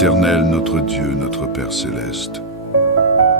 Éternel notre Dieu, notre Père céleste,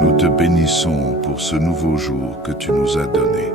nous te bénissons pour ce nouveau jour que tu nous as donné.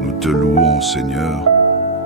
Nous te louons, Seigneur,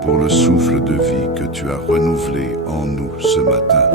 pour le souffle de vie que tu as renouvelé en nous ce matin.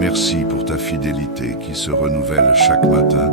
Merci pour ta fidélité qui se renouvelle chaque matin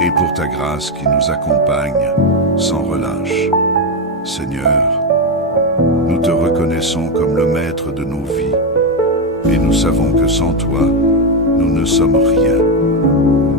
et pour ta grâce qui nous accompagne sans relâche. Seigneur, nous te reconnaissons comme le maître de nos vies et nous savons que sans toi, nous ne sommes rien.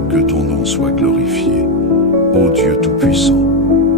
Que ton nom soit glorifié, ô Dieu Tout-Puissant,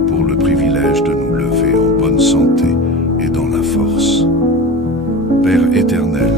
pour le privilège de nous lever en bonne santé et dans la force. Père éternel,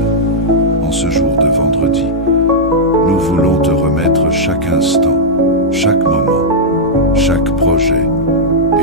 en ce jour de vendredi, nous voulons te remettre chaque instant, chaque moment, chaque projet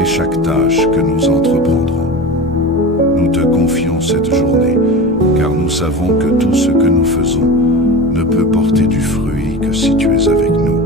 et chaque tâche que nous entreprendrons. Nous te confions cette journée, car nous savons que tout ce que nous faisons ne peut porter du fruit que si tu es avec nous.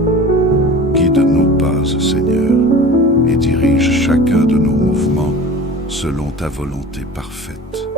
Guide nos pas, Seigneur, et dirige chacun de nos mouvements selon ta volonté parfaite.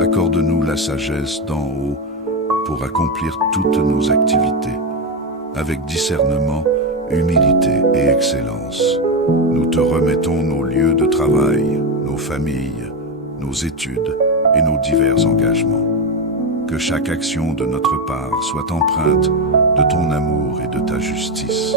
Accorde-nous la sagesse d'en haut pour accomplir toutes nos activités, avec discernement, humilité et excellence. Nous te remettons nos lieux de travail, nos familles, nos études et nos divers engagements. Que chaque action de notre part soit empreinte de ton amour et de ta justice.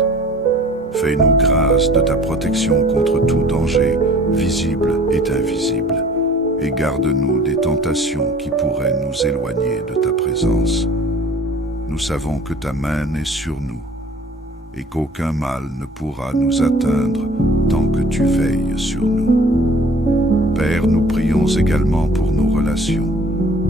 Fais-nous grâce de ta protection contre tout danger, visible et invisible, et garde-nous des tentations qui pourraient nous éloigner de ta présence. Nous savons que ta main est sur nous, et qu'aucun mal ne pourra nous atteindre tant que tu veilles sur nous. Père, nous prions également pour nos relations,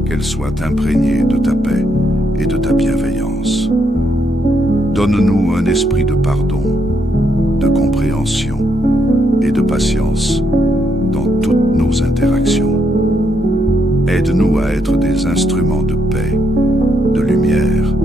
qu'elles soient imprégnées de ta paix et de ta bienveillance. Donne-nous un esprit de pardon, de compréhension et de patience dans toutes nos interactions. Aide-nous à être des instruments de paix, de lumière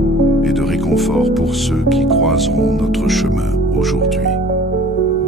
et de réconfort pour ceux qui croiseront notre chemin aujourd'hui.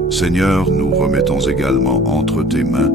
Seigneur, nous remettons également entre tes mains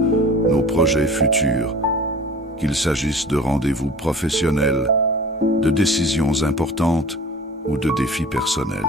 nos projets futurs, qu'il s'agisse de rendez-vous professionnels, de décisions importantes ou de défis personnels.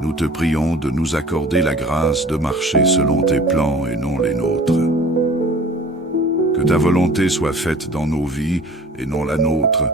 Nous te prions de nous accorder la grâce de marcher selon tes plans et non les nôtres. Que ta volonté soit faite dans nos vies et non la nôtre,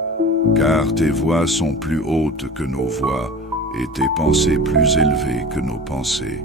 car tes voies sont plus hautes que nos voies et tes pensées plus élevées que nos pensées.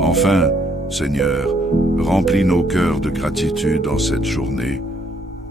Enfin, Seigneur, remplis nos cœurs de gratitude en cette journée,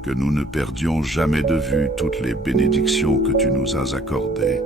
que nous ne perdions jamais de vue toutes les bénédictions que tu nous as accordées.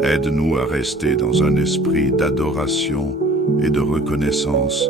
Aide-nous à rester dans un esprit d'adoration et de reconnaissance,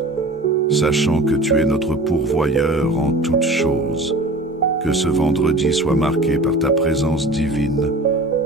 sachant que tu es notre pourvoyeur en toutes choses. Que ce vendredi soit marqué par ta présence divine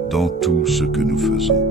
dans tout ce que nous faisons.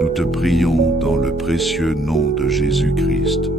Nous te prions dans le précieux nom de Jésus-Christ,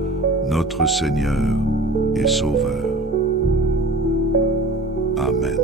notre Seigneur et Sauveur. Amen.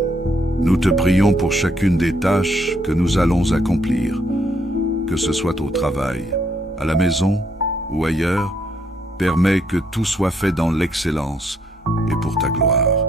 Nous te prions pour chacune des tâches que nous allons accomplir, que ce soit au travail, à la maison ou ailleurs. Permets que tout soit fait dans l'excellence et pour ta gloire.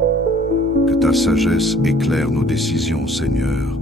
Que ta sagesse éclaire nos décisions, Seigneur,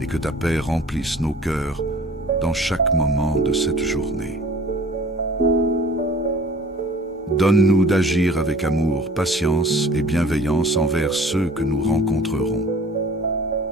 et que ta paix remplisse nos cœurs dans chaque moment de cette journée. Donne-nous d'agir avec amour, patience et bienveillance envers ceux que nous rencontrerons.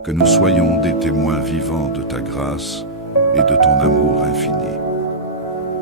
Que nous soyons des témoins vivants de ta grâce et de ton amour infini.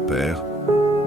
Père,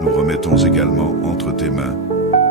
nous remettons également entre tes mains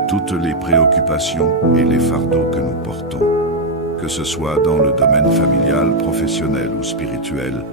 toutes les préoccupations et les fardeaux que nous portons. Que ce soit dans le domaine familial, professionnel ou spirituel,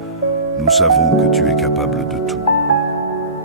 nous savons que tu es capable de tout.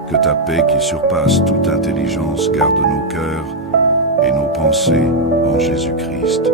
Que ta paix qui surpasse toute intelligence garde nos cœurs et nos pensées en Jésus-Christ,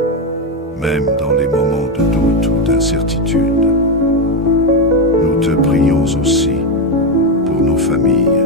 même dans les moments de doute ou d'incertitude. Nous te prions aussi pour nos familles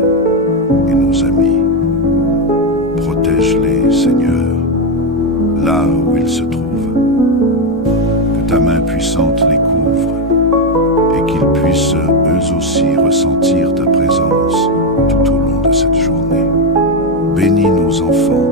et nos amis. Protège-les, Seigneur, là où ils se trouvent. Que ta main puissante les couvre et qu'ils puissent eux aussi ressentir ta présence tout au long de cette journée. Bénis nos enfants,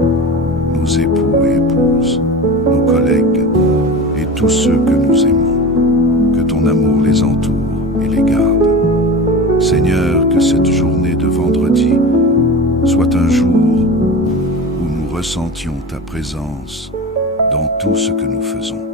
nos époux et épouses, nos collègues et tous ceux que nous aimons. ressentions ta présence dans tout ce que nous faisons.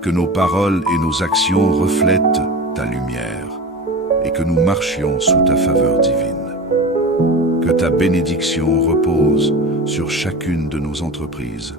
Que nos paroles et nos actions reflètent ta lumière et que nous marchions sous ta faveur divine. Que ta bénédiction repose sur chacune de nos entreprises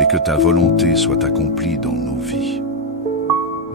et que ta volonté soit accomplie dans nos vies.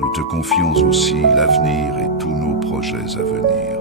Nous te confions aussi l'avenir et tous nos projets à venir.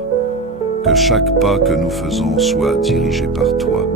Que chaque pas que nous faisons soit dirigé par toi.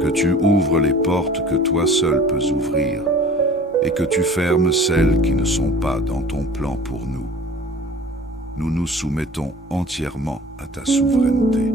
Que tu ouvres les portes que toi seul peux ouvrir et que tu fermes celles qui ne sont pas dans ton plan pour nous. Nous nous soumettons entièrement à ta souveraineté,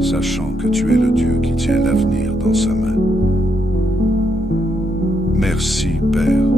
sachant que tu es le Dieu qui tient l'avenir dans sa main. Merci, Père,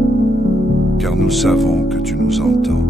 car nous savons que tu nous entends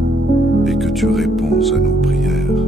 et que tu réponds à nos prières.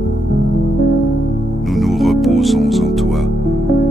Nous nous reposons en toi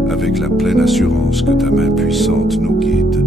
avec la pleine assurance que ta main puissante nous guide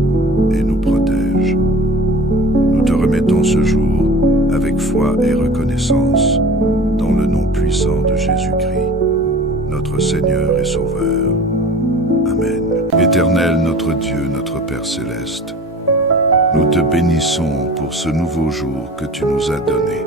et nous protège. Nous te remettons ce jour avec foi et reconnaissance dans le nom puissant de Jésus-Christ, notre Seigneur et Sauveur. Amen. Éternel notre Dieu, notre Père céleste, nous te bénissons pour ce nouveau jour que tu nous as donné.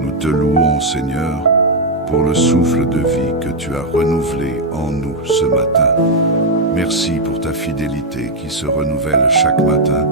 Nous te louons, Seigneur, pour le souffle de vie que tu as renouvelé en nous ce matin. Merci pour ta fidélité qui se renouvelle chaque matin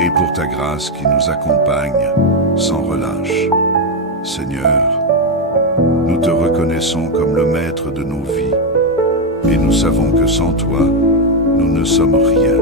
et pour ta grâce qui nous accompagne sans relâche. Seigneur, nous te reconnaissons comme le maître de nos vies et nous savons que sans toi, nous ne sommes rien.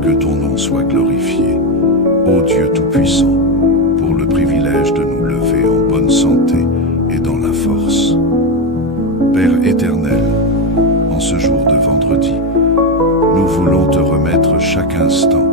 Que ton nom soit glorifié, ô Dieu Tout-Puissant, pour le privilège de nous lever en bonne santé et dans la force. Père éternel, en ce jour de vendredi, nous voulons te remettre chaque instant,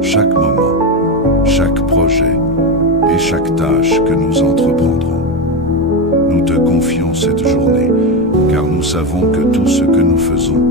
chaque moment, chaque projet et chaque tâche que nous entreprendrons. Nous te confions cette journée, car nous savons que tout ce que nous faisons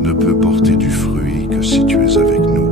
ne peut porter du fruit que si tu es avec nous.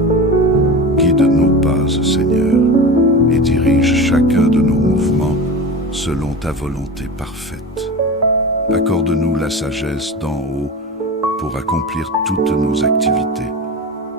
Guide nos pas, Seigneur, et dirige chacun de nos mouvements selon ta volonté parfaite. Accorde-nous la sagesse d'en haut pour accomplir toutes nos activités,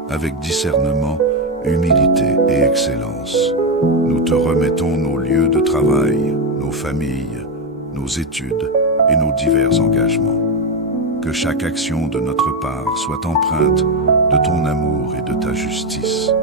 avec discernement, humilité et excellence. Nous te remettons nos lieux de travail, nos familles, nos études et nos divers engagements. Que chaque action de notre part soit empreinte de ton amour et de ta justice.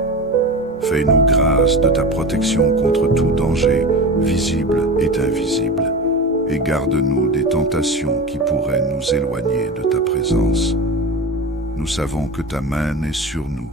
Fais-nous grâce de ta protection contre tout danger, visible et invisible, et garde-nous des tentations qui pourraient nous éloigner de ta présence. Nous savons que ta main est sur nous,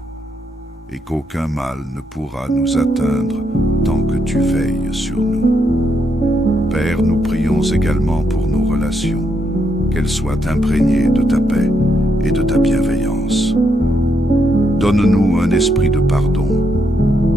et qu'aucun mal ne pourra nous atteindre tant que tu veilles sur nous. Père, nous prions également pour nos relations, qu'elles soient imprégnées de ta paix et de ta bienveillance. Donne-nous un esprit de pardon,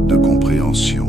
de compréhension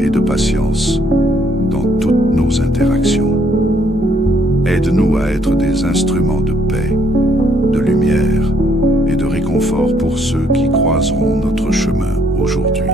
et de patience dans toutes nos interactions. Aide-nous à être des instruments de paix, de lumière et de réconfort pour ceux qui croiseront notre chemin aujourd'hui.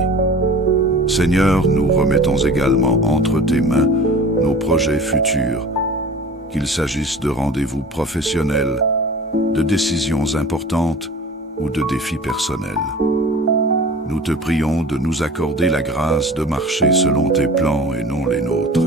Seigneur, nous remettons également entre tes mains nos projets futurs, qu'il s'agisse de rendez-vous professionnels, de décisions importantes ou de défis personnels. Nous te prions de nous accorder la grâce de marcher selon tes plans et non les nôtres.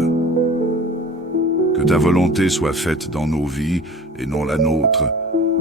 Que ta volonté soit faite dans nos vies et non la nôtre,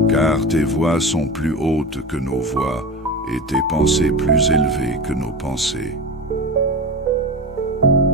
car tes voies sont plus hautes que nos voies et tes pensées plus élevées que nos pensées.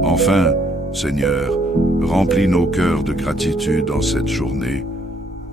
Enfin, Seigneur, remplis nos cœurs de gratitude en cette journée,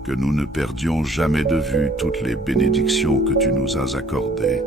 que nous ne perdions jamais de vue toutes les bénédictions que tu nous as accordées.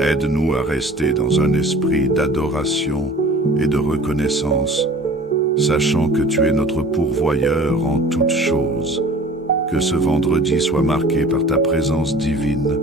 Aide-nous à rester dans un esprit d'adoration et de reconnaissance, sachant que tu es notre pourvoyeur en toutes choses. Que ce vendredi soit marqué par ta présence divine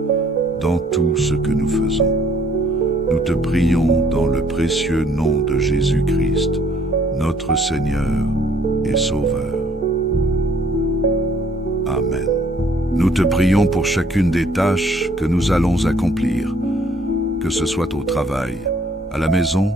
dans tout ce que nous faisons. Nous te prions dans le précieux nom de Jésus-Christ, notre Seigneur et Sauveur. Amen. Nous te prions pour chacune des tâches que nous allons accomplir, que ce soit au travail, à la maison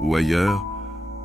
ou ailleurs.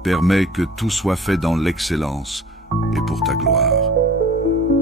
Permets que tout soit fait dans l'excellence et pour ta gloire.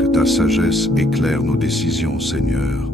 Que ta sagesse éclaire nos décisions, Seigneur,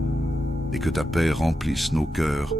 et que ta paix remplisse nos cœurs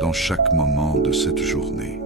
dans chaque moment de cette journée.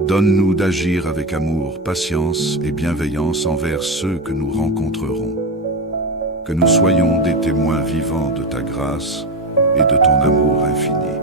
Donne-nous d'agir avec amour, patience et bienveillance envers ceux que nous rencontrerons. Que nous soyons des témoins vivants de ta grâce et de ton amour infini.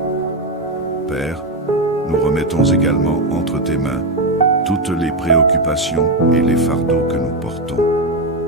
Père, nous remettons également entre tes mains toutes les préoccupations et les fardeaux que nous portons.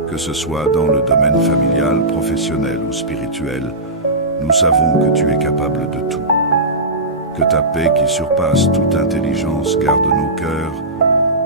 Que ce soit dans le domaine familial, professionnel ou spirituel, nous savons que tu es capable de tout. Que ta paix qui surpasse toute intelligence garde nos cœurs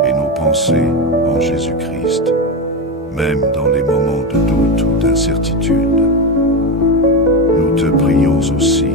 et nos pensées en Jésus-Christ, même dans les moments de doute ou d'incertitude. Nous te prions aussi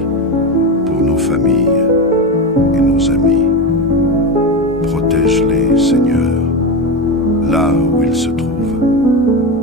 pour nos familles et nos amis. Protège-les, Seigneur, là où ils se trouvent.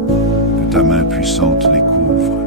Que ta main puissante les couvre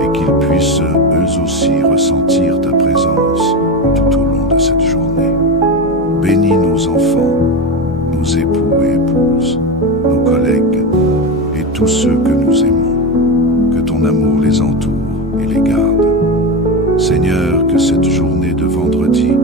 et qu'ils puissent eux aussi ressentir ta présence tout au long de cette journée. Bénis nos enfants, nos époux et épouses, nos collègues et tous ceux que nous aimons. Que ton amour les entoure et les garde. Seigneur, que cette journée de vendredi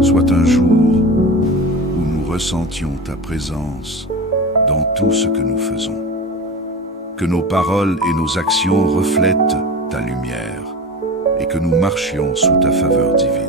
soit un jour où nous ressentions ta présence dans tout ce que nous faisons. Que nos paroles et nos actions reflètent ta lumière et que nous marchions sous ta faveur divine.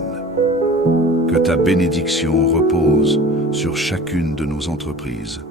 Que ta bénédiction repose sur chacune de nos entreprises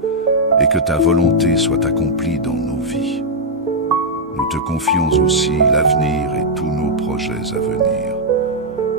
et que ta volonté soit accomplie dans nos vies. Nous te confions aussi l'avenir et tous nos projets à venir.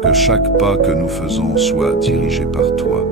Que chaque pas que nous faisons soit dirigé par toi.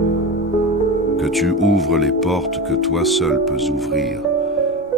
Que tu ouvres les portes que toi seul peux ouvrir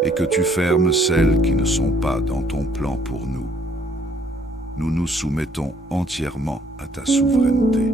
et que tu fermes celles qui ne sont pas dans ton plan pour nous. Nous nous soumettons entièrement à ta souveraineté,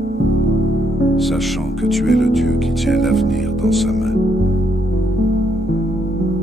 sachant que tu es le Dieu qui tient l'avenir dans sa main.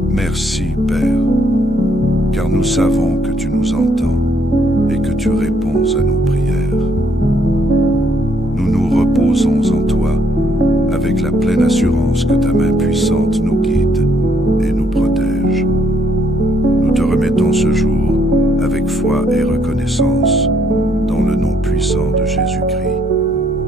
Merci, Père, car nous savons que tu nous entends et que tu réponds à nos prières. Nous nous reposons en toi avec la pleine assurance que ta main puissante nous guide et nous protège. Nous te remettons ce jour avec foi et reconnaissance dans le nom puissant de Jésus-Christ,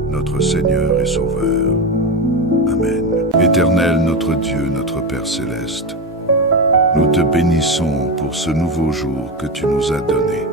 notre Seigneur et Sauveur. Amen. Éternel notre Dieu, notre Père céleste, nous te bénissons pour ce nouveau jour que tu nous as donné.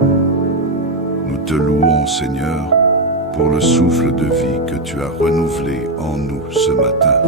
Nous te louons, Seigneur, pour le souffle de vie que tu as renouvelé en nous ce matin.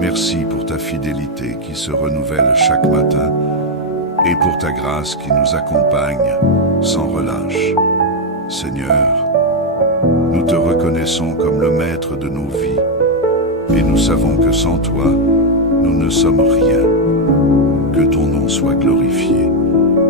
Merci pour ta fidélité qui se renouvelle chaque matin et pour ta grâce qui nous accompagne sans relâche. Seigneur, nous te reconnaissons comme le maître de nos vies et nous savons que sans toi, nous ne sommes rien. Que ton nom soit glorifié,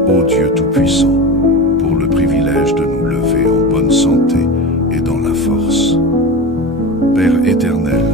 ô Dieu Tout-Puissant, pour le privilège de nous lever en bonne santé et dans la force. Père éternel,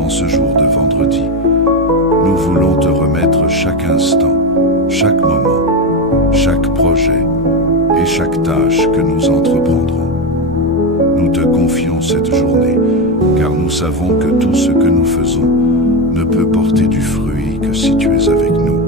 en ce jour de vendredi, nous voulons te remettre chaque instant, chaque moment, chaque projet et chaque tâche que nous entreprendrons. Nous te confions cette journée, car nous savons que tout ce que nous faisons ne peut porter du fruit que si tu es avec nous.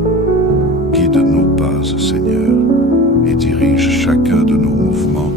Guide nos pas, Seigneur, et dirige chacun de nos mouvements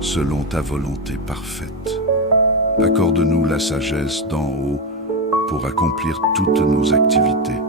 selon ta volonté parfaite. Accorde-nous la sagesse d'en haut pour accomplir toutes nos activités,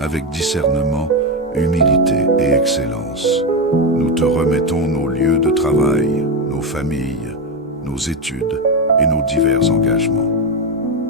avec discernement, humilité et excellence. Nous te remettons nos lieux de travail, nos familles, nos études et nos divers engagements.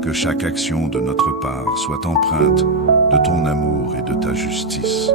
Que chaque action de notre part soit empreinte de ton amour et de ta justice.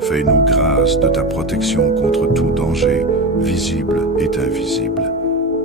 Fais-nous grâce de ta protection contre tout danger, visible et invisible,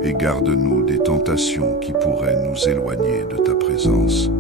et garde-nous des tentations qui pourraient nous éloigner de ta présence.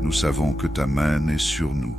Nous savons que ta main est sur nous,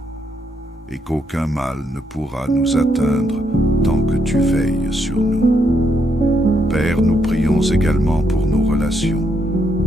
et qu'aucun mal ne pourra nous atteindre tant que tu veilles sur nous. Père, nous prions également pour nos relations,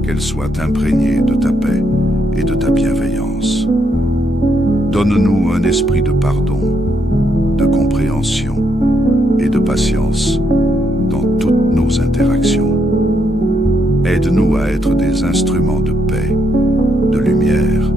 qu'elles soient imprégnées de ta paix et de ta bienveillance. Donne-nous un esprit de pardon, de compréhension et de patience dans toutes nos interactions. Aide-nous à être des instruments de paix, de lumière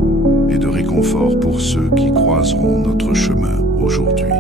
et et de réconfort pour ceux qui croiseront notre chemin aujourd'hui.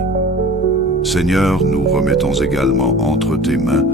Seigneur, nous remettons également entre tes mains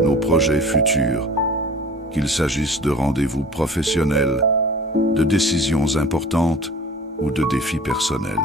nos projets futurs, qu'il s'agisse de rendez-vous professionnels, de décisions importantes ou de défis personnels.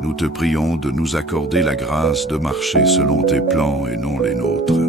Nous te prions de nous accorder la grâce de marcher selon tes plans et non les nôtres.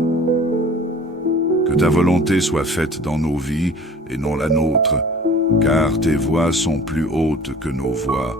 Que ta volonté soit faite dans nos vies et non la nôtre, car tes voies sont plus hautes que nos voies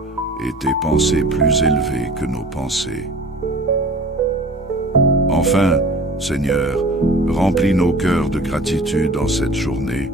et tes pensées plus élevées que nos pensées. Enfin, Seigneur, remplis nos cœurs de gratitude en cette journée,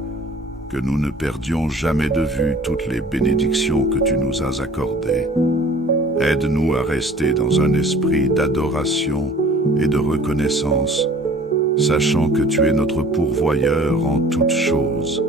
que nous ne perdions jamais de vue toutes les bénédictions que tu nous as accordées. Aide-nous à rester dans un esprit d'adoration et de reconnaissance, sachant que tu es notre pourvoyeur en toutes choses.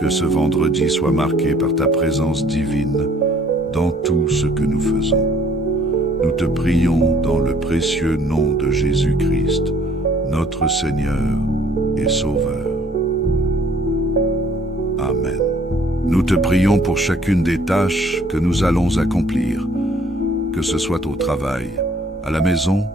Que ce vendredi soit marqué par ta présence divine dans tout ce que nous faisons. Nous te prions dans le précieux nom de Jésus-Christ, notre Seigneur et Sauveur. Amen. Nous te prions pour chacune des tâches que nous allons accomplir, que ce soit au travail, à la maison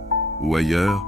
ou ailleurs.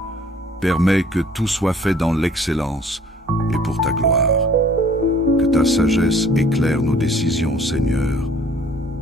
Permets que tout soit fait dans l'excellence et pour ta gloire. Que ta sagesse éclaire nos décisions, Seigneur,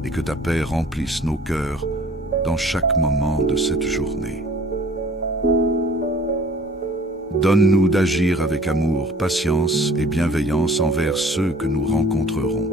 et que ta paix remplisse nos cœurs dans chaque moment de cette journée. Donne-nous d'agir avec amour, patience et bienveillance envers ceux que nous rencontrerons.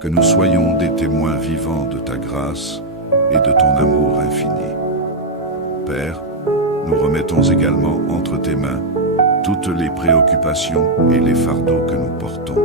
Que nous soyons des témoins vivants de ta grâce et de ton amour infini. Père, nous remettons également entre tes mains toutes les préoccupations et les fardeaux que nous portons,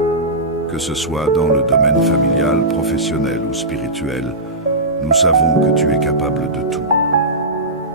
que ce soit dans le domaine familial, professionnel ou spirituel. Nous savons que tu es capable de tout.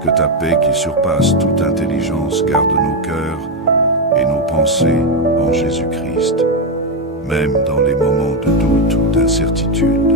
Que ta paix qui surpasse toute intelligence garde nos cœurs et nos pensées en Jésus-Christ, même dans les moments de doute ou d'incertitude.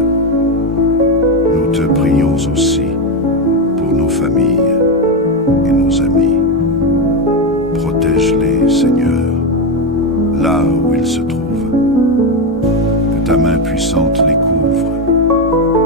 Nous te prions aussi pour nos familles et nos amis. Protège-les, Seigneur, là où ils se trouvent. Que ta main puissante les couvre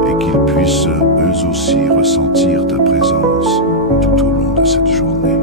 et qu'ils puissent eux aussi ressentir ta présence tout au long de cette journée.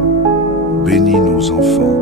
Bénis nos enfants,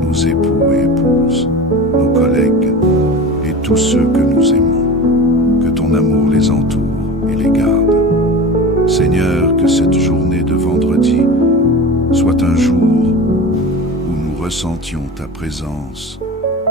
nos époux et épouses, nos collègues et tous ceux que nous aimons. Que ton amour les entoure et les garde. Seigneur, que cette journée de vendredi soit un jour où nous ressentions ta présence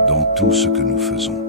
dans tout ce que nous faisons.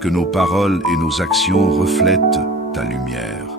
Que nos paroles et nos actions reflètent ta lumière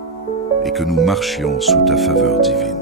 et que nous marchions sous ta faveur divine.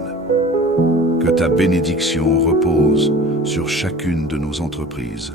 Que ta bénédiction repose sur chacune de nos entreprises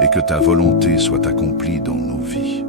et que ta volonté soit accomplie dans nos vies.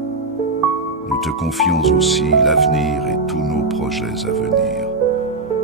Nous te confions aussi l'avenir et tous nos projets à venir.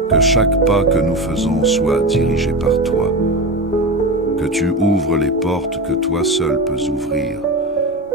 Que chaque pas que nous faisons soit dirigé par toi. Que tu ouvres les portes que toi seul peux ouvrir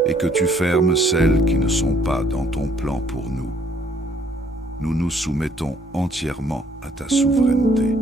et que tu fermes celles qui ne sont pas dans ton plan pour nous. Nous nous soumettons entièrement à ta souveraineté,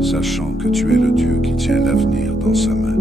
sachant que tu es le Dieu qui tient l'avenir dans sa main.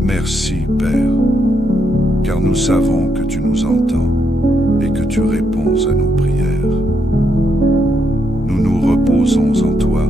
Merci, Père, car nous savons que tu nous entends et que tu réponds à nos prières. Nous nous reposons en toi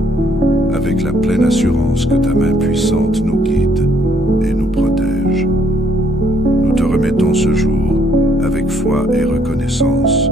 avec la pleine assurance que ta main puissante nous guide et nous protège. Nous te remettons ce jour avec foi et reconnaissance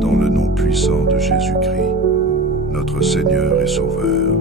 dans le nom puissant de Jésus-Christ, notre Seigneur et Sauveur.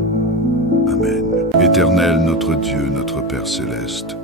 Amen. Éternel notre Dieu, notre Père céleste,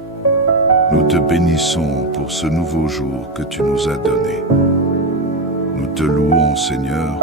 nous te bénissons pour ce nouveau jour que tu nous as donné. Nous te louons, Seigneur,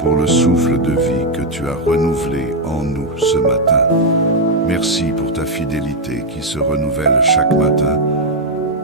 pour le souffle de vie que tu as renouvelé en nous ce matin. Merci pour ta fidélité qui se renouvelle chaque matin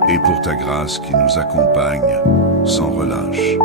et pour ta grâce qui nous accompagne sans relâche.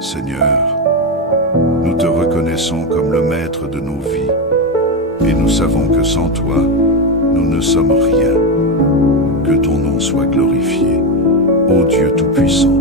Seigneur, nous te reconnaissons comme le maître de nos vies et nous savons que sans toi, nous ne sommes rien. Que ton nom soit glorifié, ô Dieu Tout-Puissant,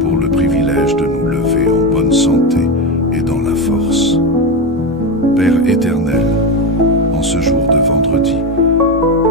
pour le privilège de nous lever en bonne santé et dans la force. Père éternel, en ce jour de vendredi,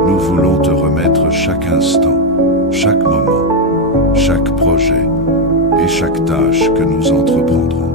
nous voulons te remettre chaque instant, chaque moment, chaque projet et chaque tâche que nous entreprendrons.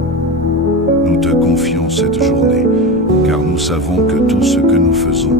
Nous te confions cette journée, car nous savons que tout ce que nous faisons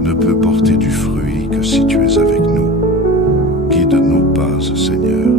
ne peut porter du fruit que si tu es avec nous. Guide nos pas, Seigneur,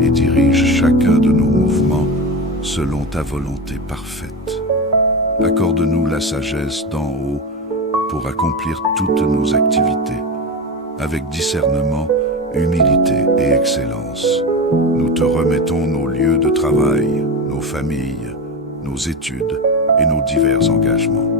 et dirige chacun de nos mouvements selon ta volonté parfaite. Accorde-nous la sagesse d'en haut pour accomplir toutes nos activités, avec discernement, humilité et excellence. Nous te remettons nos lieux de travail, nos familles, nos études et nos divers engagements.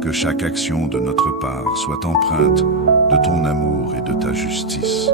Que chaque action de notre part soit empreinte de ton amour et de ta justice.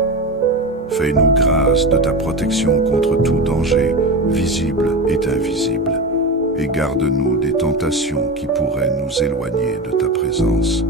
Fais-nous grâce de ta protection contre tout danger, visible et invisible, et garde-nous des tentations qui pourraient nous éloigner de ta présence.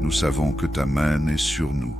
Nous savons que ta main est sur nous,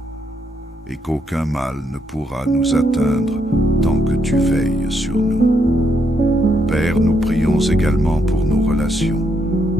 et qu'aucun mal ne pourra nous atteindre tant que tu veilles sur nous. Père, nous prions également pour nos relations,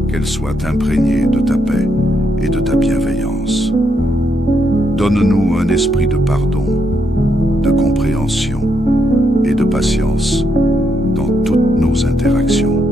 qu'elles soient imprégnées de ta paix et de ta bienveillance. Donne-nous un esprit de pardon, de compréhension et de patience dans toutes nos interactions.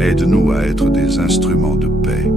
Aide-nous à être des instruments de paix,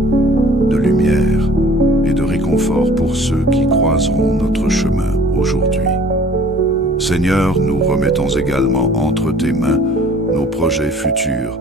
de lumière et de réconfort pour ceux qui croiseront notre chemin aujourd'hui. Seigneur, nous remettons également entre tes mains nos projets futurs,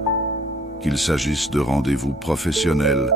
qu'il s'agisse de rendez-vous professionnels,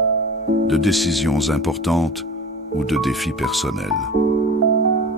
de décisions importantes ou de défis personnels.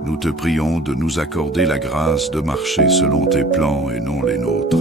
Nous te prions de nous accorder la grâce de marcher selon tes plans et non les nôtres.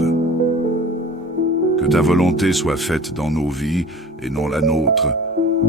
Que ta volonté soit faite dans nos vies et non la nôtre,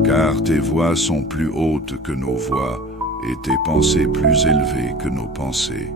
car tes voies sont plus hautes que nos voies et tes pensées plus élevées que nos pensées.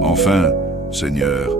Enfin, Seigneur,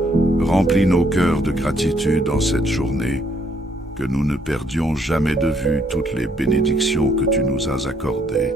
remplis nos cœurs de gratitude en cette journée, que nous ne perdions jamais de vue toutes les bénédictions que tu nous as accordées.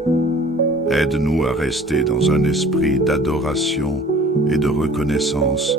Aide-nous à rester dans un esprit d'adoration et de reconnaissance,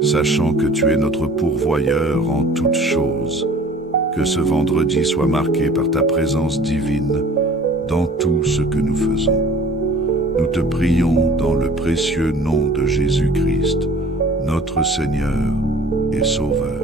sachant que tu es notre pourvoyeur en toutes choses. Que ce vendredi soit marqué par ta présence divine dans tout ce que nous faisons. Nous te prions dans le précieux nom de Jésus-Christ, notre Seigneur et Sauveur.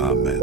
Amen.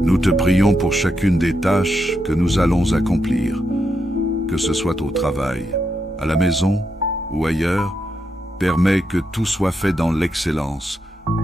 Nous te prions pour chacune des tâches que nous allons accomplir, que ce soit au travail, à la maison ou ailleurs. Permets que tout soit fait dans l'excellence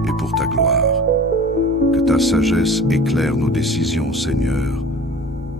et pour ta gloire. Que ta sagesse éclaire nos décisions, Seigneur,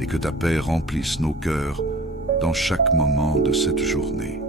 et que ta paix remplisse nos cœurs dans chaque moment de cette journée.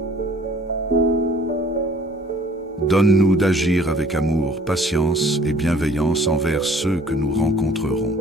Donne-nous d'agir avec amour, patience et bienveillance envers ceux que nous rencontrerons.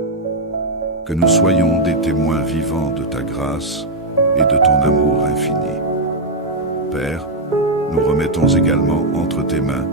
Que nous soyons des témoins vivants de ta grâce et de ton amour infini. Père, nous remettons également entre tes mains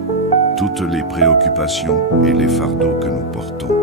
toutes les préoccupations et les fardeaux que nous portons.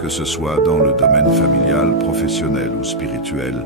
Que ce soit dans le domaine familial, professionnel ou spirituel,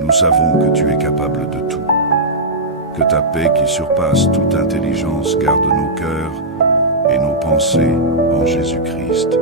nous savons que tu es capable de tout. Que ta paix qui surpasse toute intelligence garde nos cœurs et nos pensées en Jésus-Christ,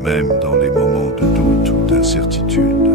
même dans les moments de doute ou d'incertitude.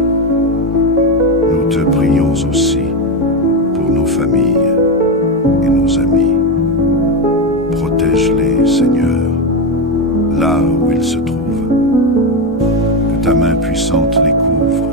Nous te prions aussi pour nos familles et nos amis. Protège-les, Seigneur, là où ils se trouvent. Que ta main puissante les couvre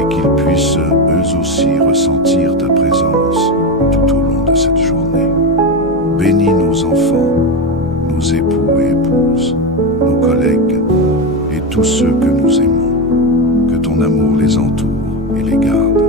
et qu'ils puissent eux aussi ressentir ta présence tout au long de cette journée. Bénis nos enfants, nos époux et épouses, nos collègues et tous ceux que nous aimons. Que ton amour les entoure et les garde.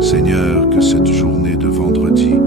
Seigneur, que cette journée de vendredi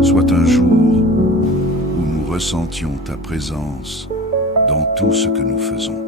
soit un jour où nous ressentions ta présence dans tout ce que nous faisons.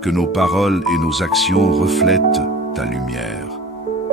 Que nos paroles et nos actions reflètent ta lumière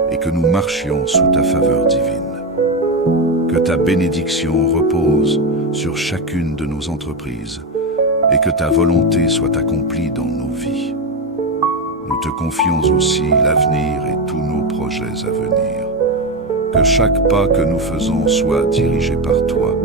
et que nous marchions sous ta faveur divine. Que ta bénédiction repose sur chacune de nos entreprises et que ta volonté soit accomplie dans nos vies. Nous te confions aussi l'avenir et tous nos projets à venir. Que chaque pas que nous faisons soit dirigé par toi.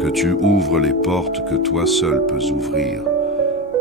Que tu ouvres les portes que toi seul peux ouvrir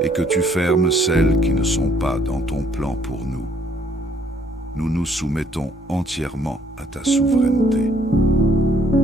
et que tu fermes celles qui ne sont pas dans ton plan pour nous. nous nous soumettons entièrement à ta souveraineté,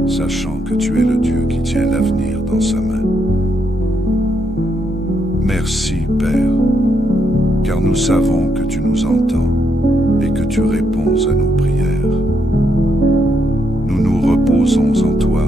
sachant que tu es le Dieu qui tient l'avenir dans sa main. Merci, Père, car nous savons que tu nous entends et que tu réponds à nos prières. Nous nous reposons en toi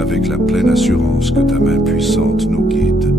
avec la pleine assurance que ta main puissante nous guide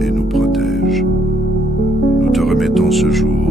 et nous protège. Nous te remettons ce jour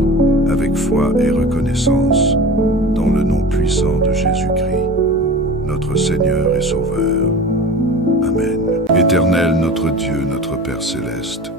avec foi et reconnaissance dans le nom puissant de Jésus-Christ, notre Seigneur et Sauveur. Amen. Éternel notre Dieu, notre Père céleste,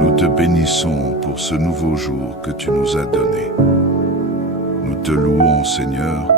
nous te bénissons pour ce nouveau jour que tu nous as donné. Nous te louons, Seigneur,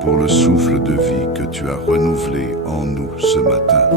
pour le souffle de vie que tu as renouvelé en nous ce matin.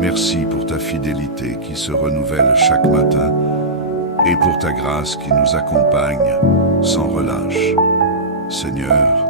Merci pour ta fidélité qui se renouvelle chaque matin et pour ta grâce qui nous accompagne sans relâche. Seigneur,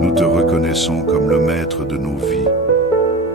nous te reconnaissons comme le maître de nos vies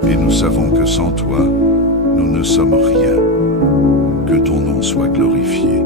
et nous savons que sans toi, nous ne sommes rien. Que ton nom soit glorifié,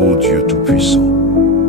ô Dieu Tout-Puissant,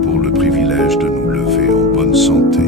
pour le privilège de nous lever en bonne santé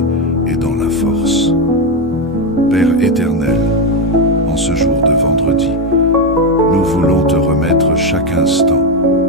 et dans la force. Père éternel, en ce jour de vendredi, nous voulons te remettre chaque instant,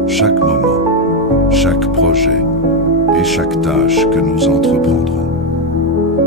chaque moment, chaque projet et chaque tâche que nous entreprendrons.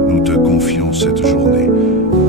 Nous te confions cette journée,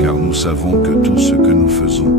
car nous savons que tout ce que nous faisons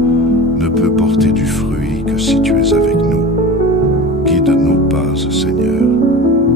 ne peut porter du fruit que si tu es avec nous. Guide nos pas, Seigneur,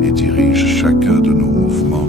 et dirige chacun de nos mouvements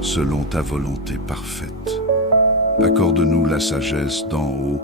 selon ta volonté parfaite. Accorde-nous la sagesse d'en haut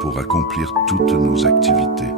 pour accomplir toutes nos activités,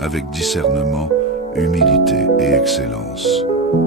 avec discernement, humilité et excellence.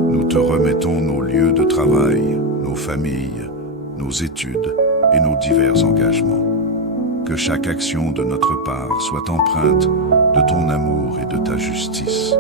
Nous te remettons nos lieux de travail, nos familles, nos études et nos divers engagements. Que chaque action de notre part soit empreinte de ton amour et de ta justice.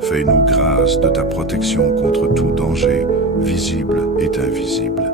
Fais-nous grâce de ta protection contre tout danger, visible et invisible,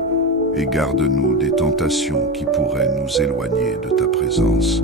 et garde-nous des tentations qui pourraient nous éloigner de ta présence.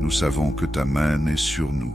Nous savons que ta main est sur nous,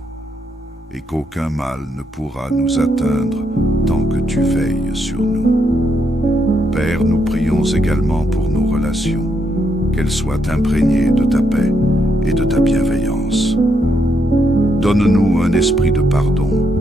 et qu'aucun mal ne pourra nous atteindre tant que tu veilles sur nous. Père, nous prions également pour nos relations, qu'elles soient imprégnées de ta paix et de ta bienveillance. Donne-nous un esprit de pardon,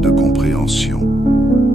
de compréhension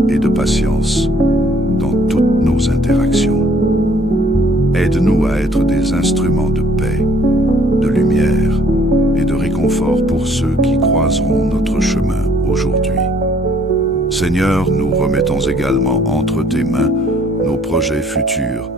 et de patience dans toutes nos interactions. Aide-nous à être des instruments de paix, de lumière et de réconfort pour ceux qui croiseront notre chemin aujourd'hui. Seigneur, nous remettons également entre tes mains nos projets futurs,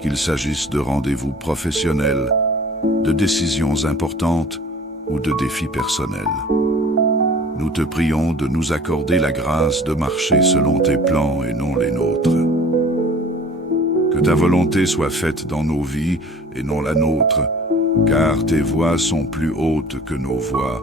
qu'il s'agisse de rendez-vous professionnels, de décisions importantes ou de défis personnels. Nous te prions de nous accorder la grâce de marcher selon tes plans et non les nôtres. Que ta volonté soit faite dans nos vies et non la nôtre, car tes voies sont plus hautes que nos voies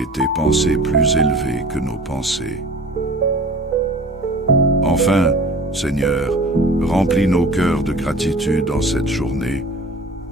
et tes pensées plus élevées que nos pensées. Enfin, Seigneur, remplis nos cœurs de gratitude en cette journée,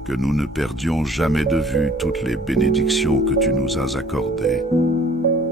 que nous ne perdions jamais de vue toutes les bénédictions que tu nous as accordées.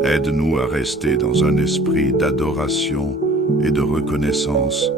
Aide-nous à rester dans un esprit d'adoration et de reconnaissance,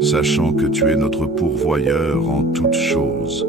sachant que tu es notre pourvoyeur en toutes choses.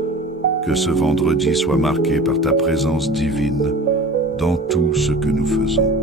Que ce vendredi soit marqué par ta présence divine dans tout ce que nous faisons.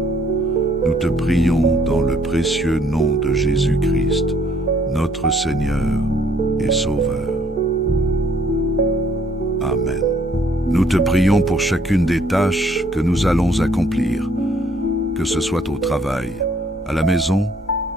Nous te prions dans le précieux nom de Jésus-Christ, notre Seigneur et Sauveur. Amen. Nous te prions pour chacune des tâches que nous allons accomplir, que ce soit au travail, à la maison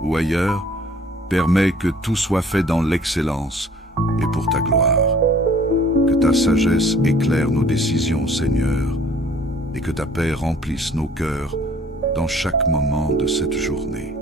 ou ailleurs. Permets que tout soit fait dans l'excellence et pour ta gloire. Que ta sagesse éclaire nos décisions, Seigneur, et que ta paix remplisse nos cœurs dans chaque moment de cette journée.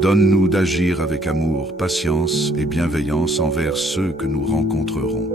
Donne-nous d'agir avec amour, patience et bienveillance envers ceux que nous rencontrerons.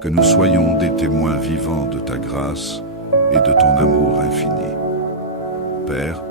Que nous soyons des témoins vivants de ta grâce et de ton amour infini. Père,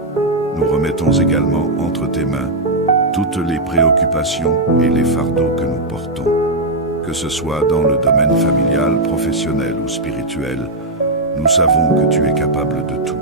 nous remettons également entre tes mains toutes les préoccupations et les fardeaux que nous portons, que ce soit dans le domaine familial, professionnel ou spirituel. Nous savons que tu es capable de tout.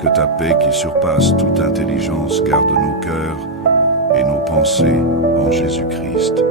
Que ta paix qui surpasse toute intelligence garde nos cœurs et nos pensées en Jésus-Christ,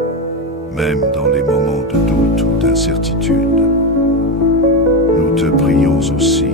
même dans les moments de doute ou d'incertitude. Nous te prions aussi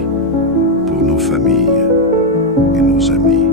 pour nos familles et nos amis.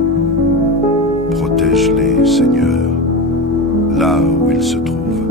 Protège-les, Seigneur, là où ils se trouvent.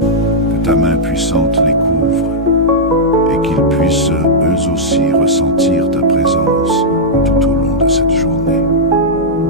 Que ta main puissante les couvre et qu'ils puissent eux aussi ressentir ta présence tout au long de cette journée.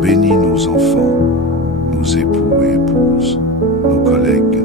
Bénis nos enfants, nos époux et épouses, nos collègues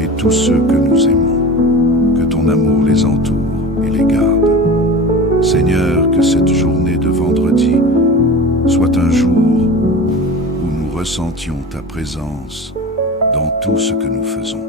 et tous ceux que nous aimons. Que ton amour les entoure et les garde. Seigneur, que cette journée de vendredi soit un jour où nous ressentions ta présence dans tout ce que nous faisons.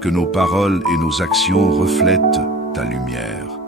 Que nos paroles et nos actions reflètent ta lumière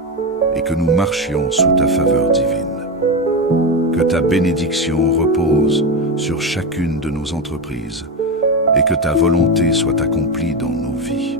et que nous marchions sous ta faveur divine. Que ta bénédiction repose sur chacune de nos entreprises et que ta volonté soit accomplie dans nos vies.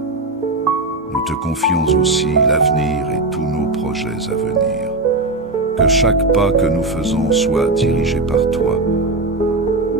Nous te confions aussi l'avenir et tous nos projets à venir. Que chaque pas que nous faisons soit dirigé par toi.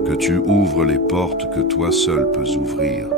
Que tu ouvres les portes que toi seul peux ouvrir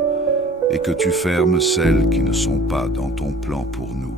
et que tu fermes celles qui ne sont pas dans ton plan pour nous.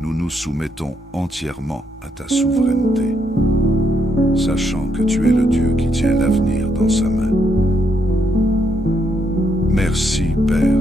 Nous nous soumettons entièrement à ta souveraineté, sachant que tu es le Dieu qui tient l'avenir dans sa main. Merci, Père,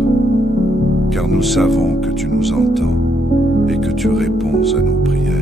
car nous savons que tu nous entends et que tu réponds à nos prières.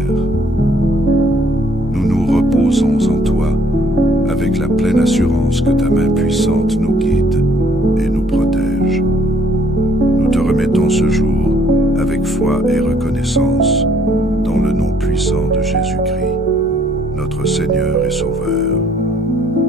Nous nous reposons en toi avec la pleine assurance que ta main puissante nous guide et nous protège. Nous te remettons ce jour avec foi et reconnaissance dans le nom puissant de Jésus-Christ, notre Seigneur et Sauveur.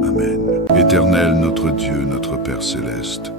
Amen. Éternel notre Dieu, notre Père céleste,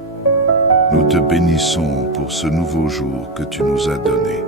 nous te bénissons pour ce nouveau jour que tu nous as donné.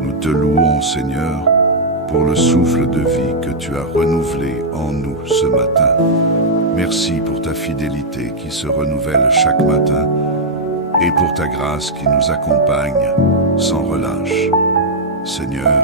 Nous te louons, Seigneur, pour le souffle de vie que tu as renouvelé en nous ce matin. Merci pour ta fidélité qui se renouvelle chaque matin et pour ta grâce qui nous accompagne sans relâche. Seigneur,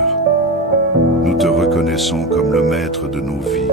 nous te reconnaissons comme le maître de nos vies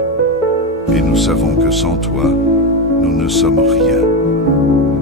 et nous savons que sans toi, nous ne sommes rien.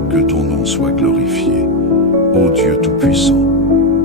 Que ton nom soit glorifié, ô Dieu Tout-Puissant,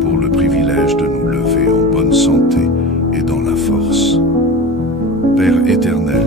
pour le privilège de nous lever en bonne santé et dans la force. Père éternel,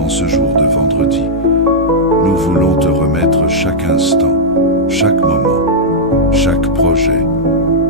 en ce jour de vendredi, nous voulons te remettre chaque instant, chaque moment, chaque projet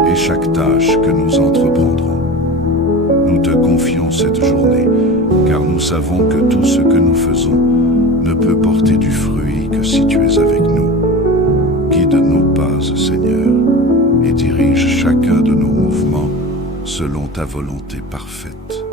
et chaque tâche que nous entreprendrons. Nous te confions cette journée, car nous savons que tout ce que nous faisons ne peut porter du fruit que si tu es avec nous. Guide nos pas, Seigneur, et dirige chacun de nos mouvements selon ta volonté parfaite.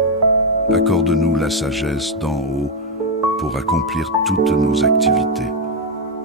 Accorde-nous la sagesse d'en haut pour accomplir toutes nos activités,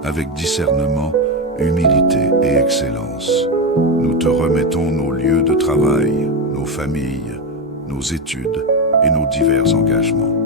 avec discernement, humilité et excellence. Nous te remettons nos lieux de travail, nos familles, nos études et nos divers engagements.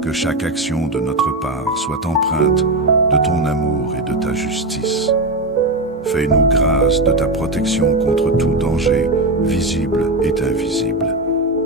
Que chaque action de notre part soit empreinte de ton amour et de ta justice. Fais-nous grâce de ta protection contre tout danger, visible et invisible,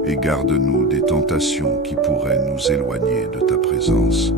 et garde-nous des tentations qui pourraient nous éloigner de ta présence.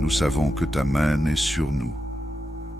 Nous savons que ta main est sur nous,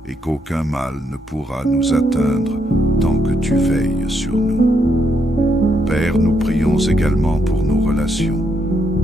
et qu'aucun mal ne pourra nous atteindre tant que tu veilles sur nous. Père, nous prions également pour nos relations,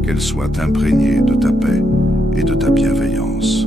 qu'elles soient imprégnées de ta paix et de ta bienveillance.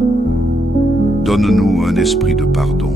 Donne-nous un esprit de pardon,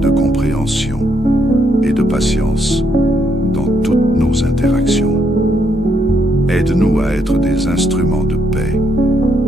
de compréhension et de patience dans toutes nos interactions. Aide-nous à être des instruments de paix,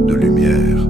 de lumière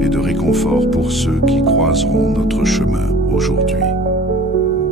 et de réconfort pour ceux qui croiseront notre chemin aujourd'hui.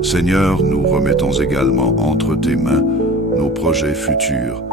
Seigneur, nous remettons également entre tes mains nos projets futurs,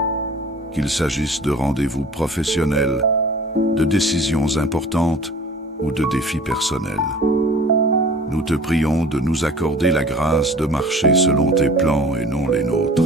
qu'il s'agisse de rendez-vous professionnels, de décisions importantes ou de défis personnels. Nous te prions de nous accorder la grâce de marcher selon tes plans et non les nôtres.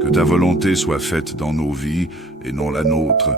Que ta volonté soit faite dans nos vies et non la nôtre,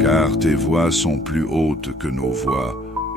car tes voies sont plus hautes que nos voies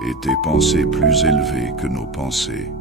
et tes pensées plus élevées que nos pensées.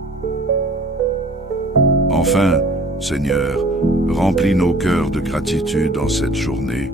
Enfin, Seigneur, remplis nos cœurs de gratitude en cette journée,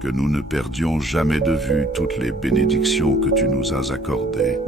que nous ne perdions jamais de vue toutes les bénédictions que tu nous as accordées.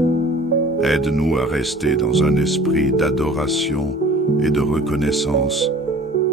Aide-nous à rester dans un esprit d'adoration et de reconnaissance,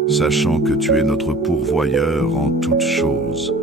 sachant que tu es notre pourvoyeur en toutes choses.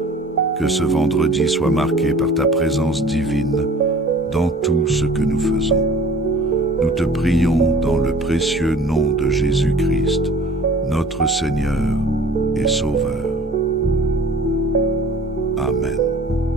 Que ce vendredi soit marqué par ta présence divine dans tout ce que nous faisons. Nous te prions dans le précieux nom de Jésus-Christ, notre Seigneur et Sauveur. Amen.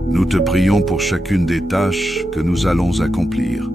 Nous te prions pour chacune des tâches que nous allons accomplir,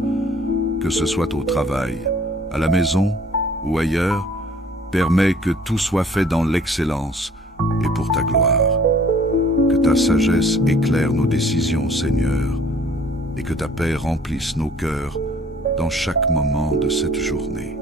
que ce soit au travail, à la maison ou ailleurs. Permets que tout soit fait dans l'excellence et pour ta gloire. Que ta sagesse éclaire nos décisions, Seigneur, et que ta paix remplisse nos cœurs dans chaque moment de cette journée.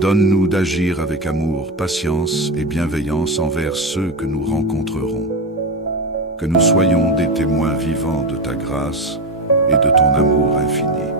Donne-nous d'agir avec amour, patience et bienveillance envers ceux que nous rencontrerons. Que nous soyons des témoins vivants de ta grâce et de ton amour infini.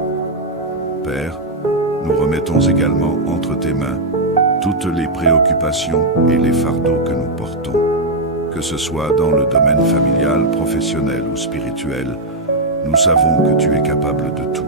Père, nous remettons également entre tes mains toutes les préoccupations et les fardeaux que nous portons, que ce soit dans le domaine familial, professionnel ou spirituel. Nous savons que tu es capable de tout.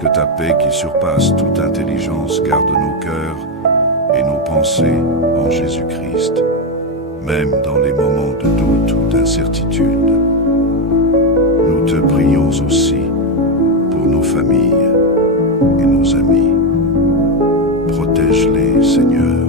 Que ta paix qui surpasse toute intelligence garde nos cœurs et nos pensées en Jésus-Christ, même dans les moments de doute ou d'incertitude. Nous te prions aussi pour nos familles et nos amis. Protège-les, Seigneur,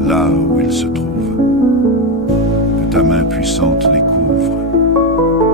là où ils se trouvent. Que ta main puissante les couvre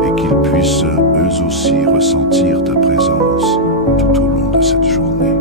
et qu'ils puissent eux aussi ressentir ta présence tout au long de cette journée.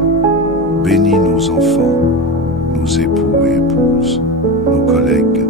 Bénis nos enfants, nos époux et épouses, nos collègues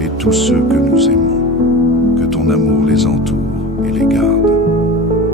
et tous ceux que nous aimons. Que ton amour les entoure et les garde.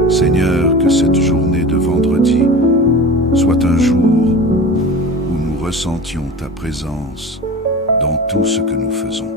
Seigneur, que cette journée de vendredi soit un jour où nous ressentions ta présence dans tout ce que nous faisons.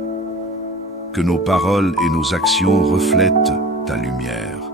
Que nos paroles et nos actions reflètent ta lumière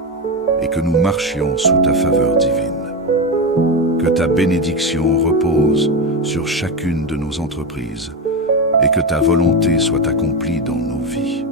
et que nous marchions sous ta faveur divine. Que ta bénédiction repose sur chacune de nos entreprises et que ta volonté soit accomplie dans nos vies.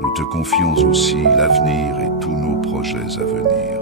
Nous te confions aussi l'avenir et tous nos projets à venir.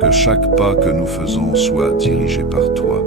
Que chaque pas que nous faisons soit dirigé par toi.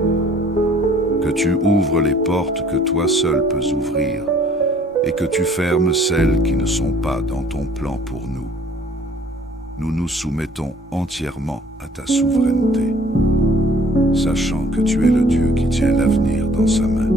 Que tu ouvres les portes que toi seul peux ouvrir et que tu fermes celles qui ne sont pas dans ton plan pour nous. Nous nous soumettons entièrement à ta souveraineté, sachant que tu es le Dieu qui tient l'avenir dans sa main.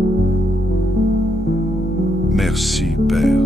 Merci, Père,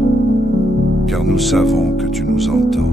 car nous savons que tu nous entends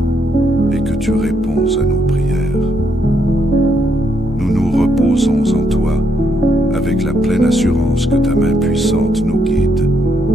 et que tu réponds à nos prières. Nous nous reposons en toi avec la pleine assurance que ta main puissante nous guide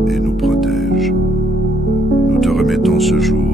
et nous protège. Nous te remettons ce jour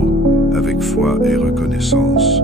avec foi et reconnaissance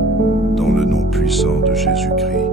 dans le nom puissant de Jésus-Christ,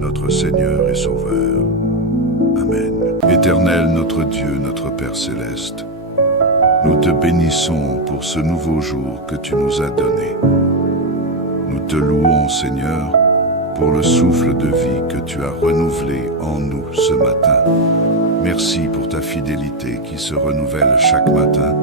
notre Seigneur et Sauveur. Amen. Éternel notre Dieu, notre Père céleste, nous te bénissons pour ce nouveau jour que tu nous as donné. Nous te louons, Seigneur, pour le souffle de vie que tu as renouvelé en nous ce matin. Merci pour ta fidélité qui se renouvelle chaque matin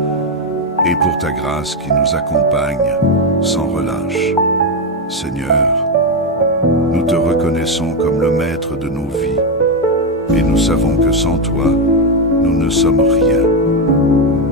et pour ta grâce qui nous accompagne sans relâche. Seigneur, nous te reconnaissons comme le maître de nos vies et nous savons que sans toi, nous ne sommes rien.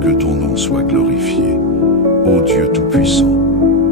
Que ton nom soit glorifié, ô Dieu Tout-Puissant,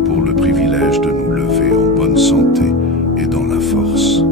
pour le privilège de nous lever en bonne santé et dans la force.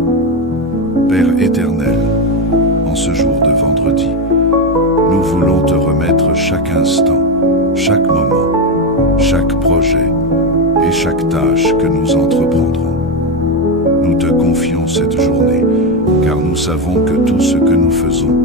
Père éternel, en ce jour de vendredi, nous voulons te remettre chaque instant, chaque moment, chaque projet et chaque tâche que nous entreprendrons. Nous te confions cette journée, car nous savons que tout ce que nous faisons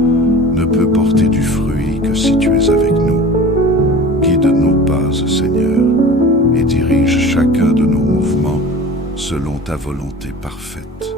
ne peut porter du fruit que si tu es avec nous. Guide nos pas, Seigneur, et dirige chacun de nos mouvements selon ta volonté parfaite.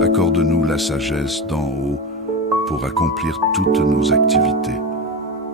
Accorde-nous la sagesse d'en haut pour accomplir toutes nos activités,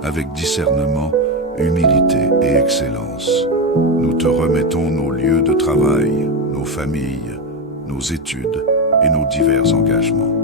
avec discernement, humilité et excellence. Nous te remettons nos lieux de travail, nos familles, nos études et nos divers engagements.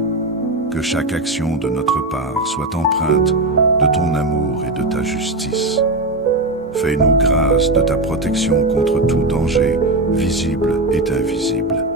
que chaque action de notre part soit empreinte de ton amour et de ta justice. Fais-nous grâce de ta protection contre tout danger, visible et invisible,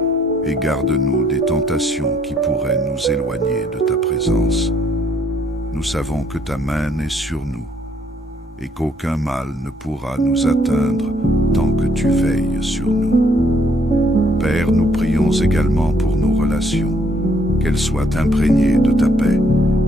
et garde-nous des tentations qui pourraient nous éloigner de ta présence. Nous savons que ta main est sur nous, et qu'aucun mal ne pourra nous atteindre tant que tu veilles sur nous. Père, nous prions également pour nos relations, qu'elles soient imprégnées de ta paix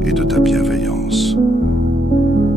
et de ta bienveillance.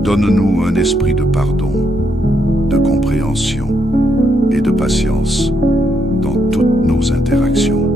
Donne-nous un esprit de pardon, de compréhension et de patience dans toutes nos interactions.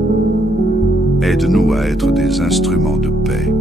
Aide-nous à être des instruments de paix,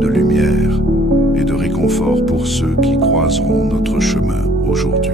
de lumière et de réconfort pour ceux qui croiseront notre chemin aujourd'hui.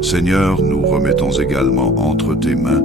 Seigneur, nous remettons également entre tes mains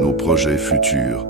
nos projets futurs,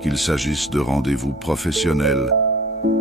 qu'il s'agisse de rendez-vous professionnels,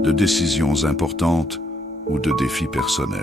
de décisions importantes ou de défis personnels.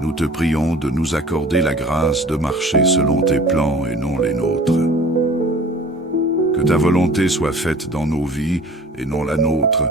Nous te prions de nous accorder la grâce de marcher selon tes plans et non les nôtres. Que ta volonté soit faite dans nos vies et non la nôtre,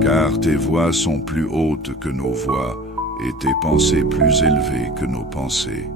car tes voies sont plus hautes que nos voies et tes pensées plus élevées que nos pensées.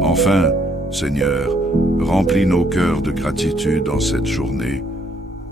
Enfin, Seigneur, remplis nos cœurs de gratitude en cette journée,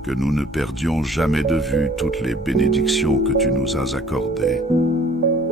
que nous ne perdions jamais de vue toutes les bénédictions que tu nous as accordées.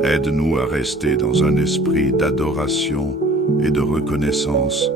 Aide-nous à rester dans un esprit d'adoration et de reconnaissance,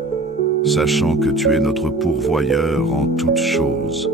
sachant que tu es notre pourvoyeur en toutes choses.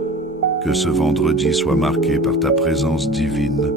Que ce vendredi soit marqué par ta présence divine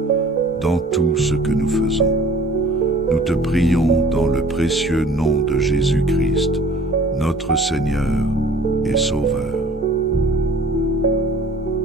dans tout ce que nous faisons. Nous te prions dans le précieux nom de Jésus-Christ, notre Seigneur et Sauveur.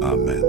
Amen.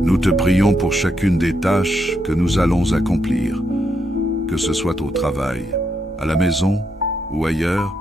Nous te prions pour chacune des tâches que nous allons accomplir, que ce soit au travail, à la maison ou ailleurs.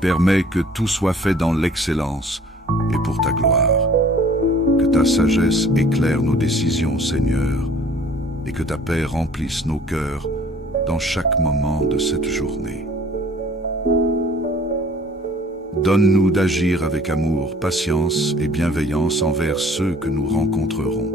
Permets que tout soit fait dans l'excellence et pour ta gloire. Que ta sagesse éclaire nos décisions, Seigneur, et que ta paix remplisse nos cœurs dans chaque moment de cette journée. Donne-nous d'agir avec amour, patience et bienveillance envers ceux que nous rencontrerons.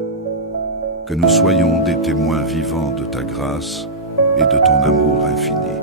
Que nous soyons des témoins vivants de ta grâce et de ton amour infini.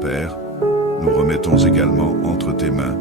Père, nous remettons également entre tes mains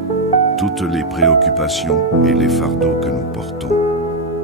toutes les préoccupations et les fardeaux que nous portons.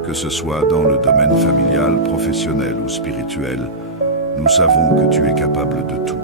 Que ce soit dans le domaine familial, professionnel ou spirituel, nous savons que tu es capable de tout.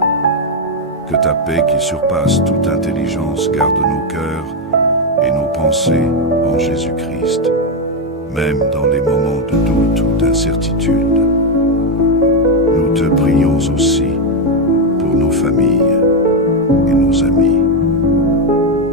Que ta paix qui surpasse toute intelligence garde nos cœurs et nos pensées en Jésus-Christ, même dans les moments de doute ou d'incertitude. Nous te prions aussi pour nos familles et nos amis.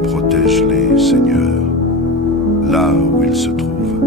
Protège-les, Seigneur, là où ils se trouvent.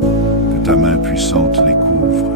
Que ta main puissante les couvre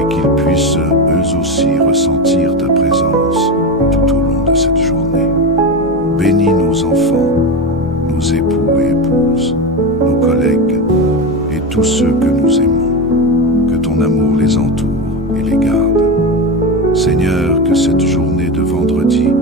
et qu'ils puissent eux aussi ressentir ta présence tout au long de cette journée. Bénis nos enfants, nos époux et épouses, nos collègues et tous ceux que nous aimons. Que ton amour les entoure et les garde. Seigneur, que cette journée de vendredi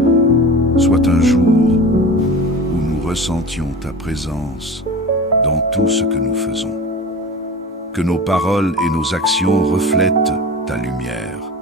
soit un jour où nous ressentions ta présence dans tout ce que nous faisons. Que nos paroles et nos actions reflètent ta lumière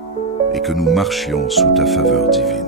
et que nous marchions sous ta faveur divine.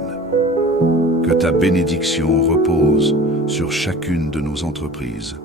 Que ta bénédiction repose sur chacune de nos entreprises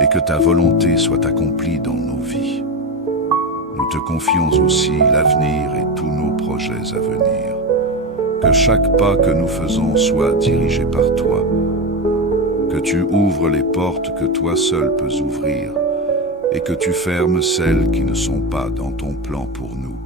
et que ta volonté soit accomplie dans nos vies. Nous te confions aussi l'avenir et tous nos projets à venir. Que chaque pas que nous faisons soit dirigé par toi. Que tu ouvres les portes que toi seul peux ouvrir et que tu fermes celles qui ne sont pas dans ton plan pour nous.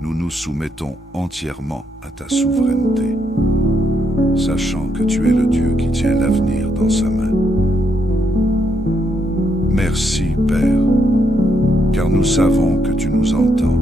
Nous nous soumettons entièrement à ta souveraineté, sachant que tu es le Dieu qui tient l'avenir dans sa main. Merci, Père, car nous savons que tu nous entends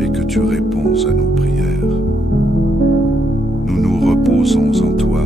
et que tu réponds à nos prières. Nous nous reposons en toi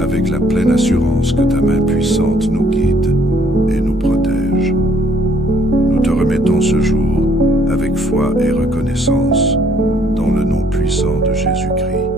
avec la pleine assurance que ta main puissante nous guide et nous protège. Nous te remettons ce jour avec foi et reconnaissance dans le nom puissant de Jésus-Christ,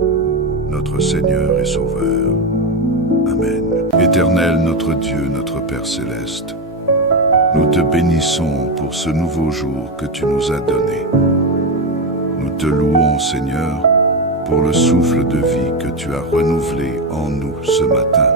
notre Seigneur et Sauveur. Amen. Éternel notre Dieu, notre Père céleste, Nous te bénissons pour ce nouveau jour que tu nous as donné. Nous te louons, Seigneur, pour le souffle de vie que tu as renouvelé en nous ce matin.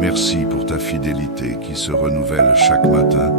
Merci pour ta fidélité qui se renouvelle chaque matin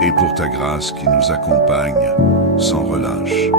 et pour ta grâce qui nous accompagne sans relâche.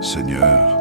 Seigneur,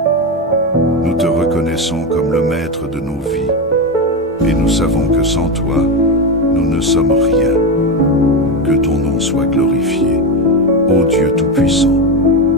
nous te reconnaissons comme le maître de nos vies et nous savons que sans toi, nous ne sommes rien. Que ton nom soit glorifié, ô Dieu Tout-Puissant,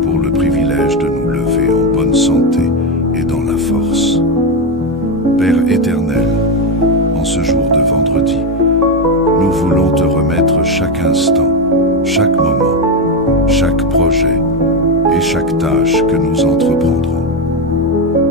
pour le privilège de nous lever en bonne santé et dans la force. Père éternel, en ce jour de vendredi, nous voulons te remettre chaque instant, chaque moment, chaque projet et chaque tâche que nous entreprendrons.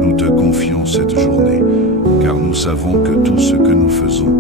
Nous te confions cette journée, car nous savons que tout ce que nous faisons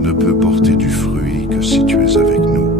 ne peut porter du fruit que si tu es avec nous.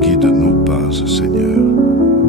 Guide nos pas, Seigneur,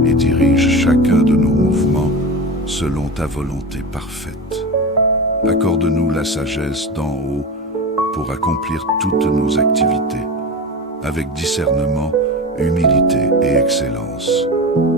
et dirige chacun de nos mouvements selon ta volonté parfaite. Accorde-nous la sagesse d'en haut pour accomplir toutes nos activités, avec discernement, humilité et excellence.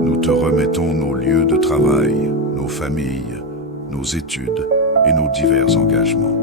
Nous te remettons nos lieux de travail, nos familles, nos études et nos divers engagements.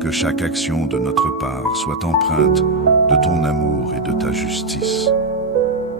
Que chaque action de notre part soit empreinte de ton amour et de ta justice.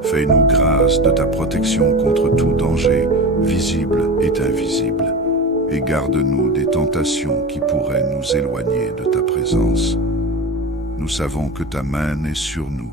Fais-nous grâce de ta protection contre tout danger, visible et invisible, et garde-nous des tentations qui pourraient nous éloigner de ta présence. Nous savons que ta main est sur nous,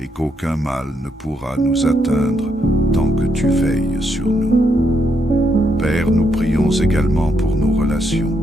et qu'aucun mal ne pourra nous atteindre tant que tu veilles sur nous. Père, nous prions également pour nos relations,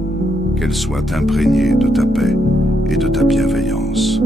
qu'elles soient imprégnées de ta paix et de ta bienveillance.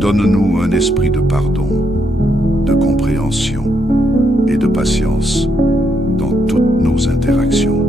Donne-nous un esprit de pardon, de compréhension et de patience dans toutes nos interactions.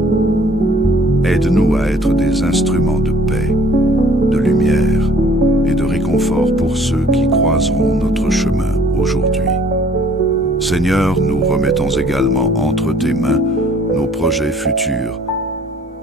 Aide-nous à être des instruments de paix, de lumière et de réconfort pour ceux qui croiseront notre chemin aujourd'hui. Seigneur, nous remettons également entre tes mains nos projets futurs,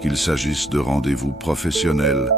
qu'il s'agisse de rendez-vous professionnels,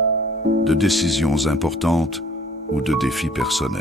de décisions importantes ou de défis personnels.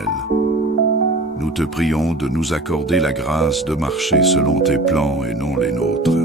Nous te prions de nous accorder la grâce de marcher selon tes plans et non les nôtres.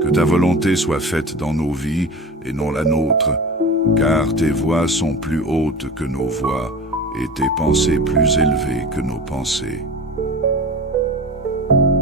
Que ta volonté soit faite dans nos vies et non la nôtre, car tes voies sont plus hautes que nos voies et tes pensées plus élevées que nos pensées.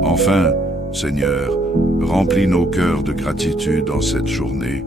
Enfin, Seigneur, remplis nos cœurs de gratitude en cette journée,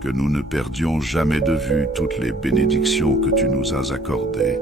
que nous ne perdions jamais de vue toutes les bénédictions que tu nous as accordées.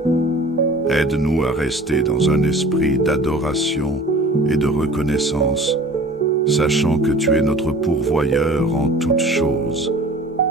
Aide-nous à rester dans un esprit d'adoration et de reconnaissance, sachant que tu es notre pourvoyeur en toutes choses.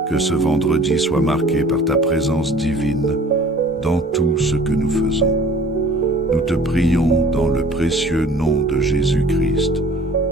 Que ce vendredi soit marqué par ta présence divine dans tout ce que nous faisons. Nous te prions dans le précieux nom de Jésus-Christ,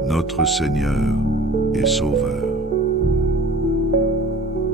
notre Seigneur et Sauveur.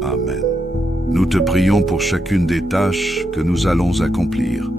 Amen. Nous te prions pour chacune des tâches que nous allons accomplir,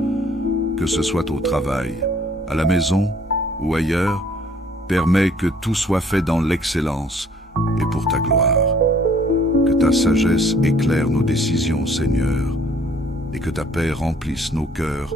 que ce soit au travail, à la maison ou ailleurs. Permets que tout soit fait dans l'excellence et pour ta gloire. Que ta sagesse éclaire nos décisions, Seigneur, et que ta paix remplisse nos cœurs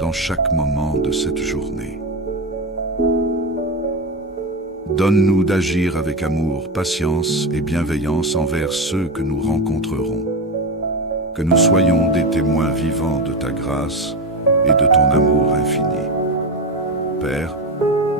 dans chaque moment de cette journée. Donne-nous d'agir avec amour, patience et bienveillance envers ceux que nous rencontrerons. Que nous soyons des témoins vivants de ta grâce et de ton amour infini. Père,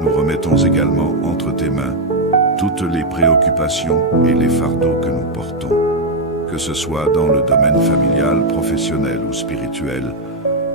nous remettons également entre tes mains toutes les préoccupations et les fardeaux que nous portons. Que ce soit dans le domaine familial, professionnel ou spirituel,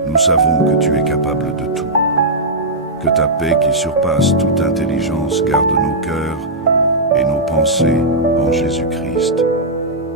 nous savons que tu es capable de tout. Que ta paix qui surpasse toute intelligence garde nos cœurs et nos pensées en Jésus-Christ,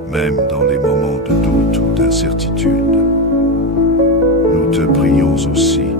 même dans les moments de doute ou d'incertitude. Nous te prions aussi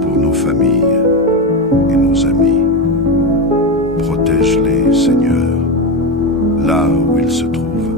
pour nos familles et nos amis. Protège-les, Seigneur, là où ils se trouvent.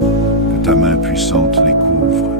Que ta main puissante les couvre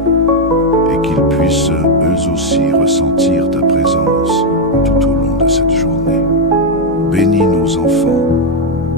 et qu'ils puissent eux aussi ressentir ta présence tout au long de cette journée. Bénis nos enfants,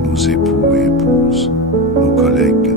nos époux et épouses, nos collègues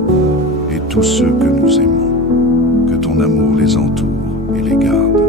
et tous ceux que nous aimons. Que ton amour les entoure et les garde.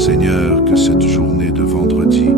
Seigneur, que cette journée de vendredi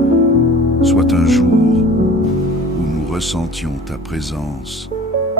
soit un jour où nous ressentions ta présence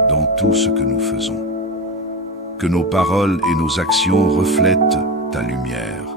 dans tout ce que nous faisons. Que nos paroles et nos actions reflètent ta lumière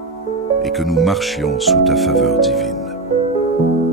et que nous marchions sous ta faveur divine.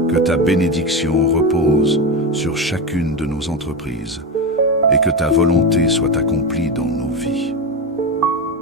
Que ta bénédiction repose sur chacune de nos entreprises et que ta volonté soit accomplie dans nos vies.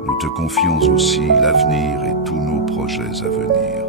Nous te confions aussi l'avenir et tous nos projets à venir.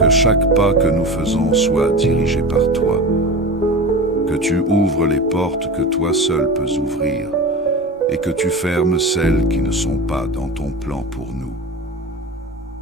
Que chaque pas que nous faisons soit dirigé par toi. Que tu ouvres les portes que toi seul peux ouvrir et que tu fermes celles qui ne sont pas dans ton plan pour nous.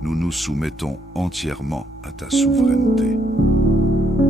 Nous nous soumettons entièrement à ta souveraineté,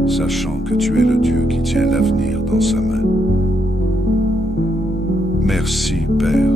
sachant que tu es le Dieu qui tient l'avenir dans sa main. Merci, Père,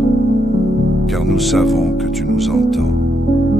car nous savons que tu nous entends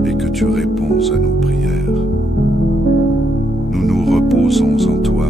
et que tu réponds à nos prières. Nous nous reposons en toi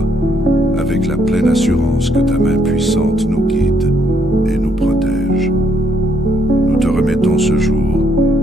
avec la pleine assurance que ta main puissante nous guide et nous protège. Nous te remettons ce jour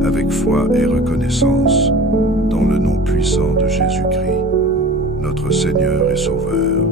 avec foi et reconnaissance dans le nom puissant de Jésus-Christ, notre Seigneur et Sauveur.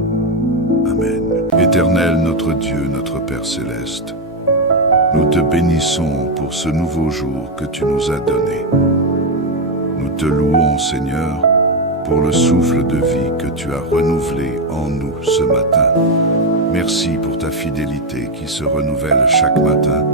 Amen. Éternel notre Dieu, notre Père céleste, nous te bénissons pour ce nouveau jour que tu nous as donné. Nous te louons, Seigneur, pour le souffle de vie que tu as renouvelé en nous ce matin. Merci pour ta fidélité qui se renouvelle chaque matin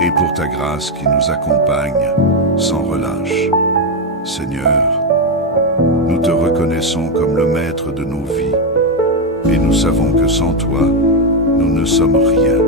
et pour ta grâce qui nous accompagne sans relâche. Seigneur, nous te reconnaissons comme le maître de nos vies et nous savons que sans toi, nous ne sommes rien.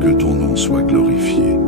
Que ton nom soit glorifié,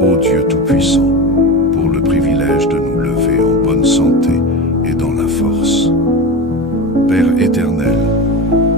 ô Dieu Tout-Puissant, pour le privilège de nous lever en bonne santé et dans la force. Père éternel,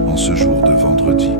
en ce jour de vendredi,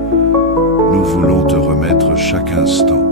nous voulons te remettre chaque instant,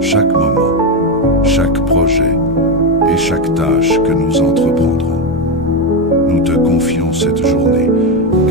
chaque moment, chaque projet et chaque tâche que nous entreprendrons. Nous te confions cette journée,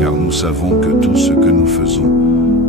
car nous savons que tout ce que nous faisons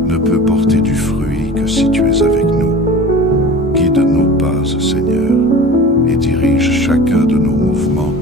ne peut porter du fruit que si tu es avec nous. Guide nos pas, Seigneur, et dirige chacun de nos mouvements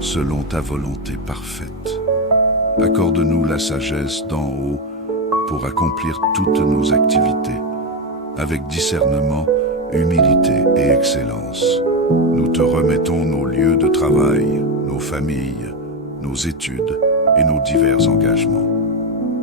selon ta volonté parfaite. Accorde-nous la sagesse d'en haut pour accomplir toutes nos activités, avec discernement, humilité et excellence. Nous te remettons nos lieux de travail, nos familles, nos études et nos divers engagements.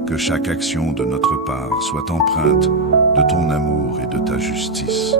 Que chaque action de notre part soit empreinte de ton amour et de ta justice.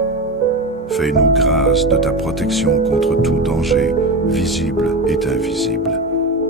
Fais-nous grâce de ta protection contre tout danger, visible et invisible,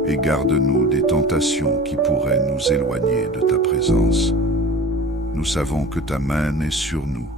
et garde-nous des tentations qui pourraient nous éloigner de ta présence. Nous savons que ta main est sur nous,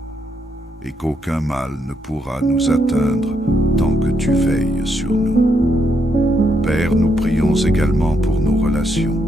et qu'aucun mal ne pourra nous atteindre tant que tu veilles sur nous. Père, nous prions également pour nos relations,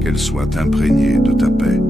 qu'elles soient imprégnées de ta paix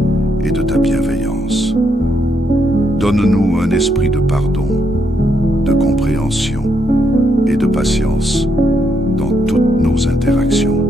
et de ta bienveillance. Donne-nous un esprit de pardon, de compréhension et de patience dans toutes nos interactions.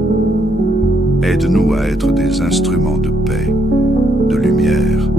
Aide-nous à être des instruments de paix, de lumière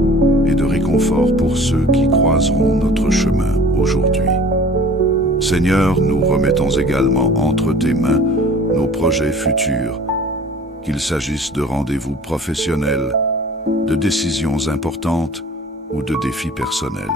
et de réconfort pour ceux qui croiseront notre chemin aujourd'hui. Seigneur, nous remettons également entre tes mains nos projets futurs, qu'il s'agisse de rendez-vous professionnels, de décisions importantes ou de défis personnels.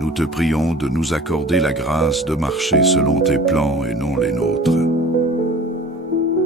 Nous te prions de nous accorder la grâce de marcher selon tes plans et non les nôtres.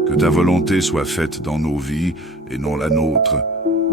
Que ta volonté soit faite dans nos vies et non la nôtre,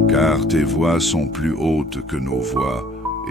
car tes voies sont plus hautes que nos voies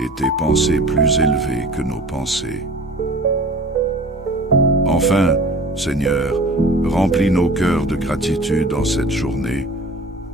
et tes pensées plus élevées que nos pensées. Enfin, Seigneur, remplis nos cœurs de gratitude en cette journée,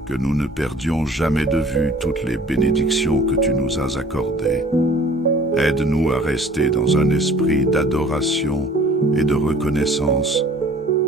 que nous ne perdions jamais de vue toutes les bénédictions que tu nous as accordées. Aide-nous à rester dans un esprit d'adoration et de reconnaissance,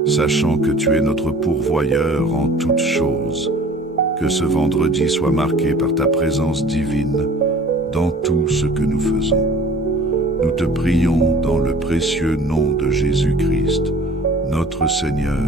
sachant que tu es notre pourvoyeur en toutes choses. Que ce vendredi soit marqué par ta présence divine dans tout ce que nous faisons. Nous te prions dans le précieux nom de Jésus-Christ, notre Seigneur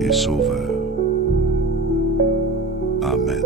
et Sauveur. Amen.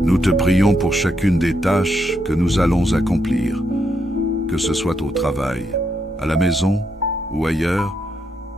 Nous te prions pour chacune des tâches que nous allons accomplir, que ce soit au travail, à la maison ou ailleurs,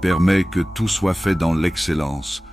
Permets que tout soit fait dans l'excellence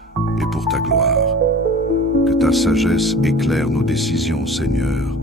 et pour ta gloire. Que ta sagesse éclaire nos décisions, Seigneur,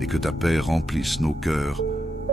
et que ta paix remplisse nos cœurs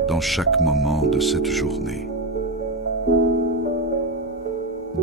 dans chaque moment de cette journée.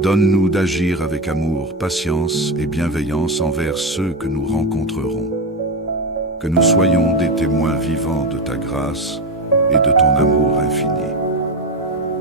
Donne-nous d'agir avec amour, patience et bienveillance envers ceux que nous rencontrerons. Que nous soyons des témoins vivants de ta grâce et de ton amour infini.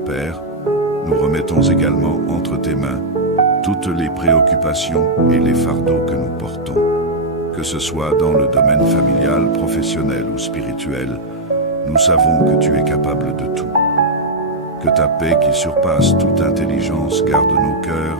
Père, nous remettons également entre tes mains toutes les préoccupations et les fardeaux que nous portons, que ce soit dans le domaine familial, professionnel ou spirituel. Nous savons que tu es capable de tout. Que ta paix qui surpasse toute intelligence garde nos cœurs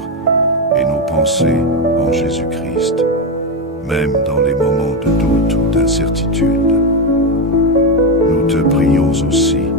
et nos pensées en Jésus-Christ, même dans les moments de doute ou d'incertitude. Nous te prions aussi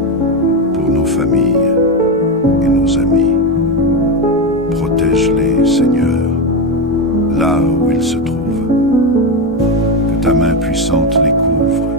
pour nos familles et nos amis. Protège-les, Seigneur, là où ils se trouvent. Que ta main puissante les couvre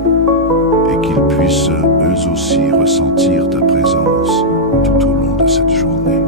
et qu'ils puissent eux aussi ressentir ta présence tout au long de cette journée.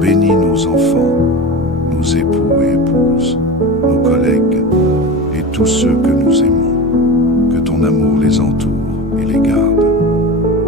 Bénis nos enfants, nos époux et épouses, nos collègues et tous ceux que nous aimons. Que ton amour les entoure et les garde.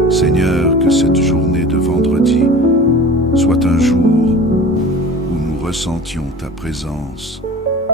Seigneur, que cette journée de vendredi soit un jour où nous ressentions ta présence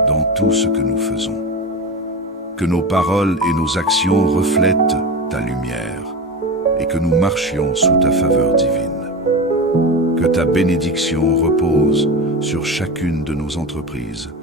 dans tout ce que nous faisons. Que nos paroles et nos actions reflètent ta lumière et que nous marchions sous ta faveur divine. Que ta bénédiction repose sur chacune de nos entreprises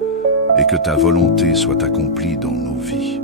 et que ta volonté soit accomplie dans nos vies.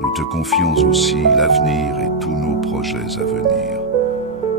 Nous te confions aussi l'avenir et tous nos projets à venir.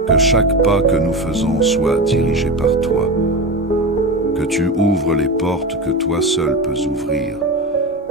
Que chaque pas que nous faisons soit dirigé par toi. Que tu ouvres les portes que toi seul peux ouvrir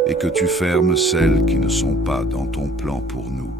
et que tu fermes celles qui ne sont pas dans ton plan pour nous.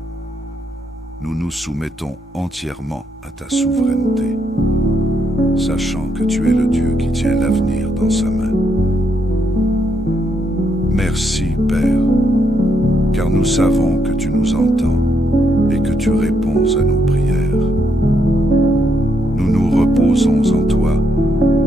Nous nous soumettons entièrement à ta souveraineté, sachant que tu es le Dieu qui tient l'avenir dans sa main. Merci, Père, car nous savons que tu nous entends et que tu réponds à nos prières. Nous nous reposons en toi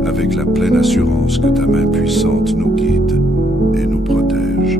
avec la pleine assurance que ta main puissante nous guide et nous protège.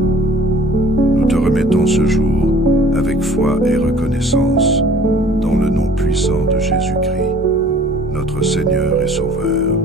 Nous te remettons ce jour avec foi et reconnaissance dans le nom puissant de Jésus-Christ, notre Seigneur et Sauveur.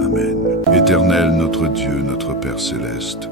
Amen. Éternel notre Dieu, notre Père céleste,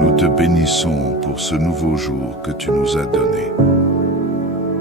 nous te bénissons pour ce nouveau jour que tu nous as donné.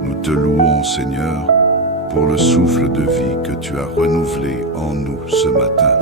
Nous te louons, Seigneur, pour le souffle de vie que tu as renouvelé en nous ce matin.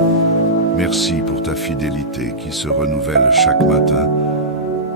Merci pour ta fidélité qui se renouvelle chaque matin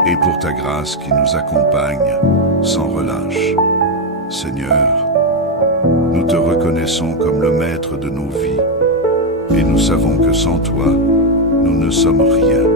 et pour ta grâce qui nous accompagne sans relâche. Seigneur, nous te reconnaissons comme le maître de nos vies et nous savons que sans toi, nous ne sommes rien.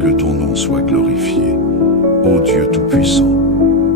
Que ton nom soit glorifié, ô Dieu Tout-Puissant,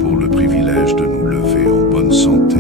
pour le privilège de nous lever en bonne santé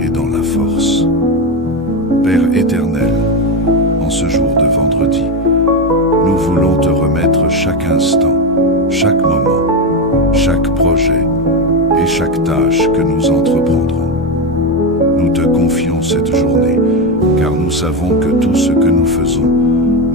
et dans la force. Père éternel, en ce jour de vendredi, nous voulons te remettre chaque instant, chaque moment, chaque projet et chaque tâche que nous entreprendrons. Nous te confions cette journée, car nous savons que tout ce que nous faisons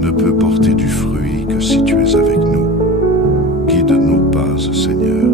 ne peut porter du fruit que si tu es avec nous. Guide nos pas, Seigneur,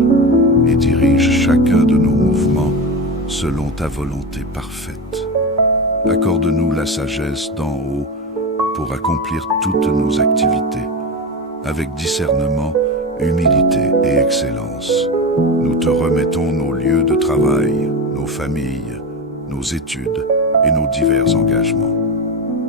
et dirige chacun de nos mouvements selon ta volonté parfaite. Accorde-nous la sagesse d'en haut pour accomplir toutes nos activités, avec discernement, humilité et excellence. Nous te remettons nos lieux de travail, nos familles, nos études et nos divers engagements.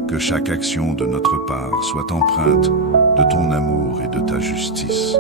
Que chaque action de notre part soit empreinte de ton amour et de ta justice.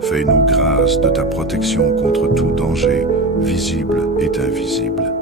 Fais-nous grâce de ta protection contre tout danger, visible et invisible,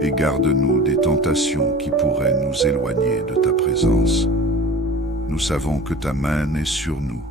et garde-nous des tentations qui pourraient nous éloigner de ta présence. Nous savons que ta main est sur nous,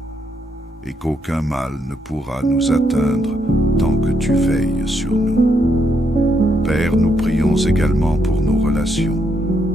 et qu'aucun mal ne pourra nous atteindre tant que tu veilles sur nous. Père, nous prions également pour nos relations,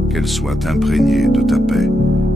qu'elles soient imprégnées de ta paix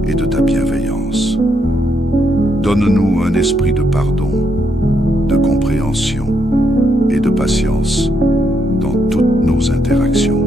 et de ta bienveillance. Donne-nous un esprit de pardon, de compréhension et de patience dans toutes nos interactions.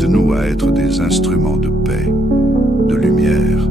Aide-nous à être des instruments de paix, de lumière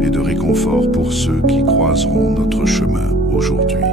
et de réconfort pour ceux qui croiseront notre chemin aujourd'hui.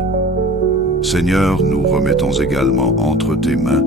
Seigneur, nous remettons également entre tes mains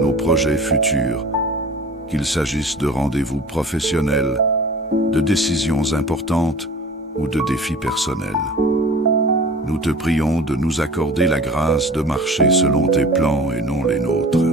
nos projets futurs, qu'il s'agisse de rendez-vous professionnels, de décisions importantes ou de défis personnels. Nous te prions de nous accorder la grâce de marcher selon tes plans et non les nôtres.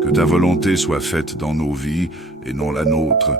Que ta volonté soit faite dans nos vies et non la nôtre,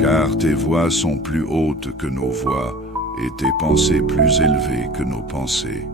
car tes voies sont plus hautes que nos voies et tes pensées plus élevées que nos pensées.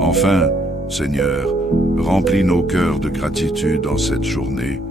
Enfin, Seigneur, remplis nos cœurs de gratitude en cette journée,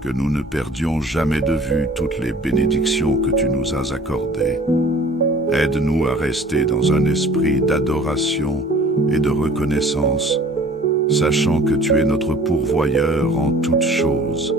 que nous ne perdions jamais de vue toutes les bénédictions que tu nous as accordées. Aide-nous à rester dans un esprit d'adoration et de reconnaissance, sachant que tu es notre pourvoyeur en toutes choses.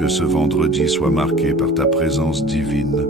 Que ce vendredi soit marqué par ta présence divine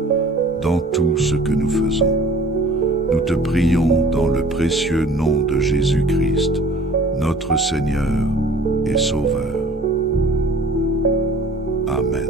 dans tout ce que nous faisons. Nous te prions dans le précieux nom de Jésus-Christ, notre Seigneur et Sauveur. Amen.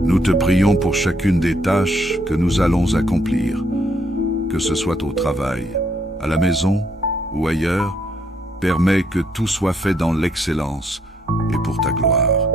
Nous te prions pour chacune des tâches que nous allons accomplir, que ce soit au travail, à la maison ou ailleurs. Permets que tout soit fait dans l'excellence et pour ta gloire.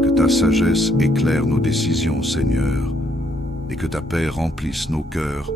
Que ta sagesse éclaire nos décisions, Seigneur, et que ta paix remplisse nos cœurs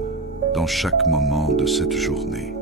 dans chaque moment de cette journée.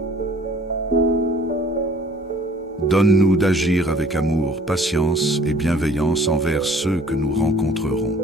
Donne-nous d'agir avec amour, patience et bienveillance envers ceux que nous rencontrerons.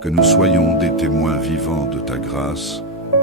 Que nous soyons des témoins vivants de ta grâce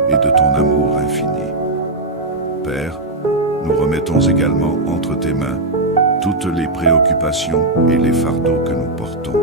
et de ton amour infini. Père, nous remettons également entre tes mains toutes les préoccupations et les fardeaux que nous portons,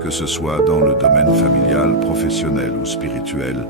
que ce soit dans le domaine familial, professionnel ou spirituel.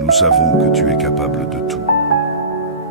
Nous savons que tu es capable de tout.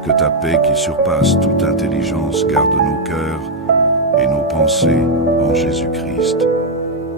Que ta paix qui surpasse toute intelligence garde nos cœurs et nos pensées en Jésus-Christ,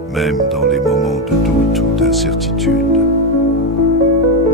même dans les moments de doute ou d'incertitude.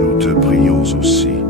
Nous te prions aussi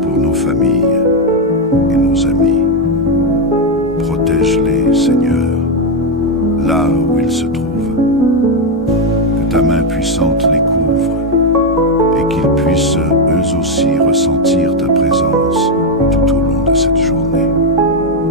pour nos familles et nos amis. Protège-les, Seigneur, là où ils se trouvent. Que ta main puissante les couvre et qu'ils puissent eux aussi ressentir ta présence tout au long de cette journée.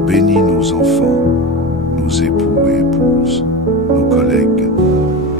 Bénis nos enfants, nos époux et épouses, nos collègues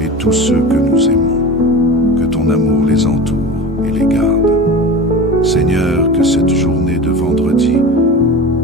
et tous ceux que nous aimons. Que ton amour les entoure et les garde. Seigneur, que cette journée de vendredi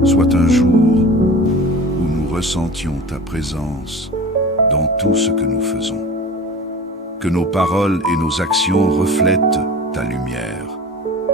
soit un jour où nous ressentions ta présence dans tout ce que nous faisons. Que nos paroles et nos actions reflètent ta lumière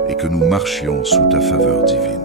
et que nous marchions sous ta faveur divine.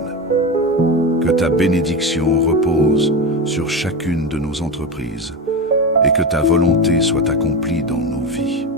Que ta bénédiction repose sur chacune de nos entreprises et que ta volonté soit accomplie dans nos vies.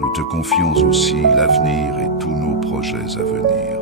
Nous te confions aussi l'avenir et tous nos projets à venir.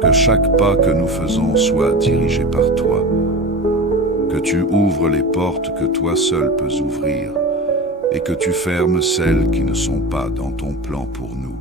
Que chaque pas que nous faisons soit dirigé par toi. Que tu ouvres les portes que toi seul peux ouvrir et que tu fermes celles qui ne sont pas dans ton plan pour nous.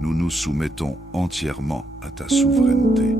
Nous nous soumettons entièrement à ta souveraineté,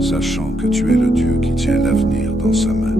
sachant que tu es le Dieu qui tient l'avenir dans sa main.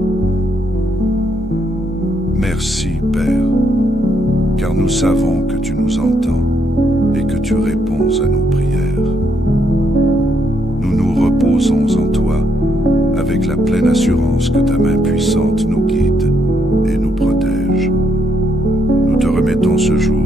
Merci, Père, car nous savons que tu nous entends et que tu réponds à nos prières. Nous nous reposons en toi avec la pleine assurance que ta main puissante nous guide et nous protège. Nous te remettons ce jour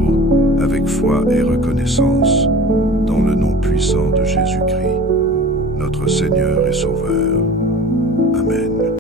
avec foi et reconnaissance dans le nom puissant de Jésus-Christ, notre Seigneur et Sauveur.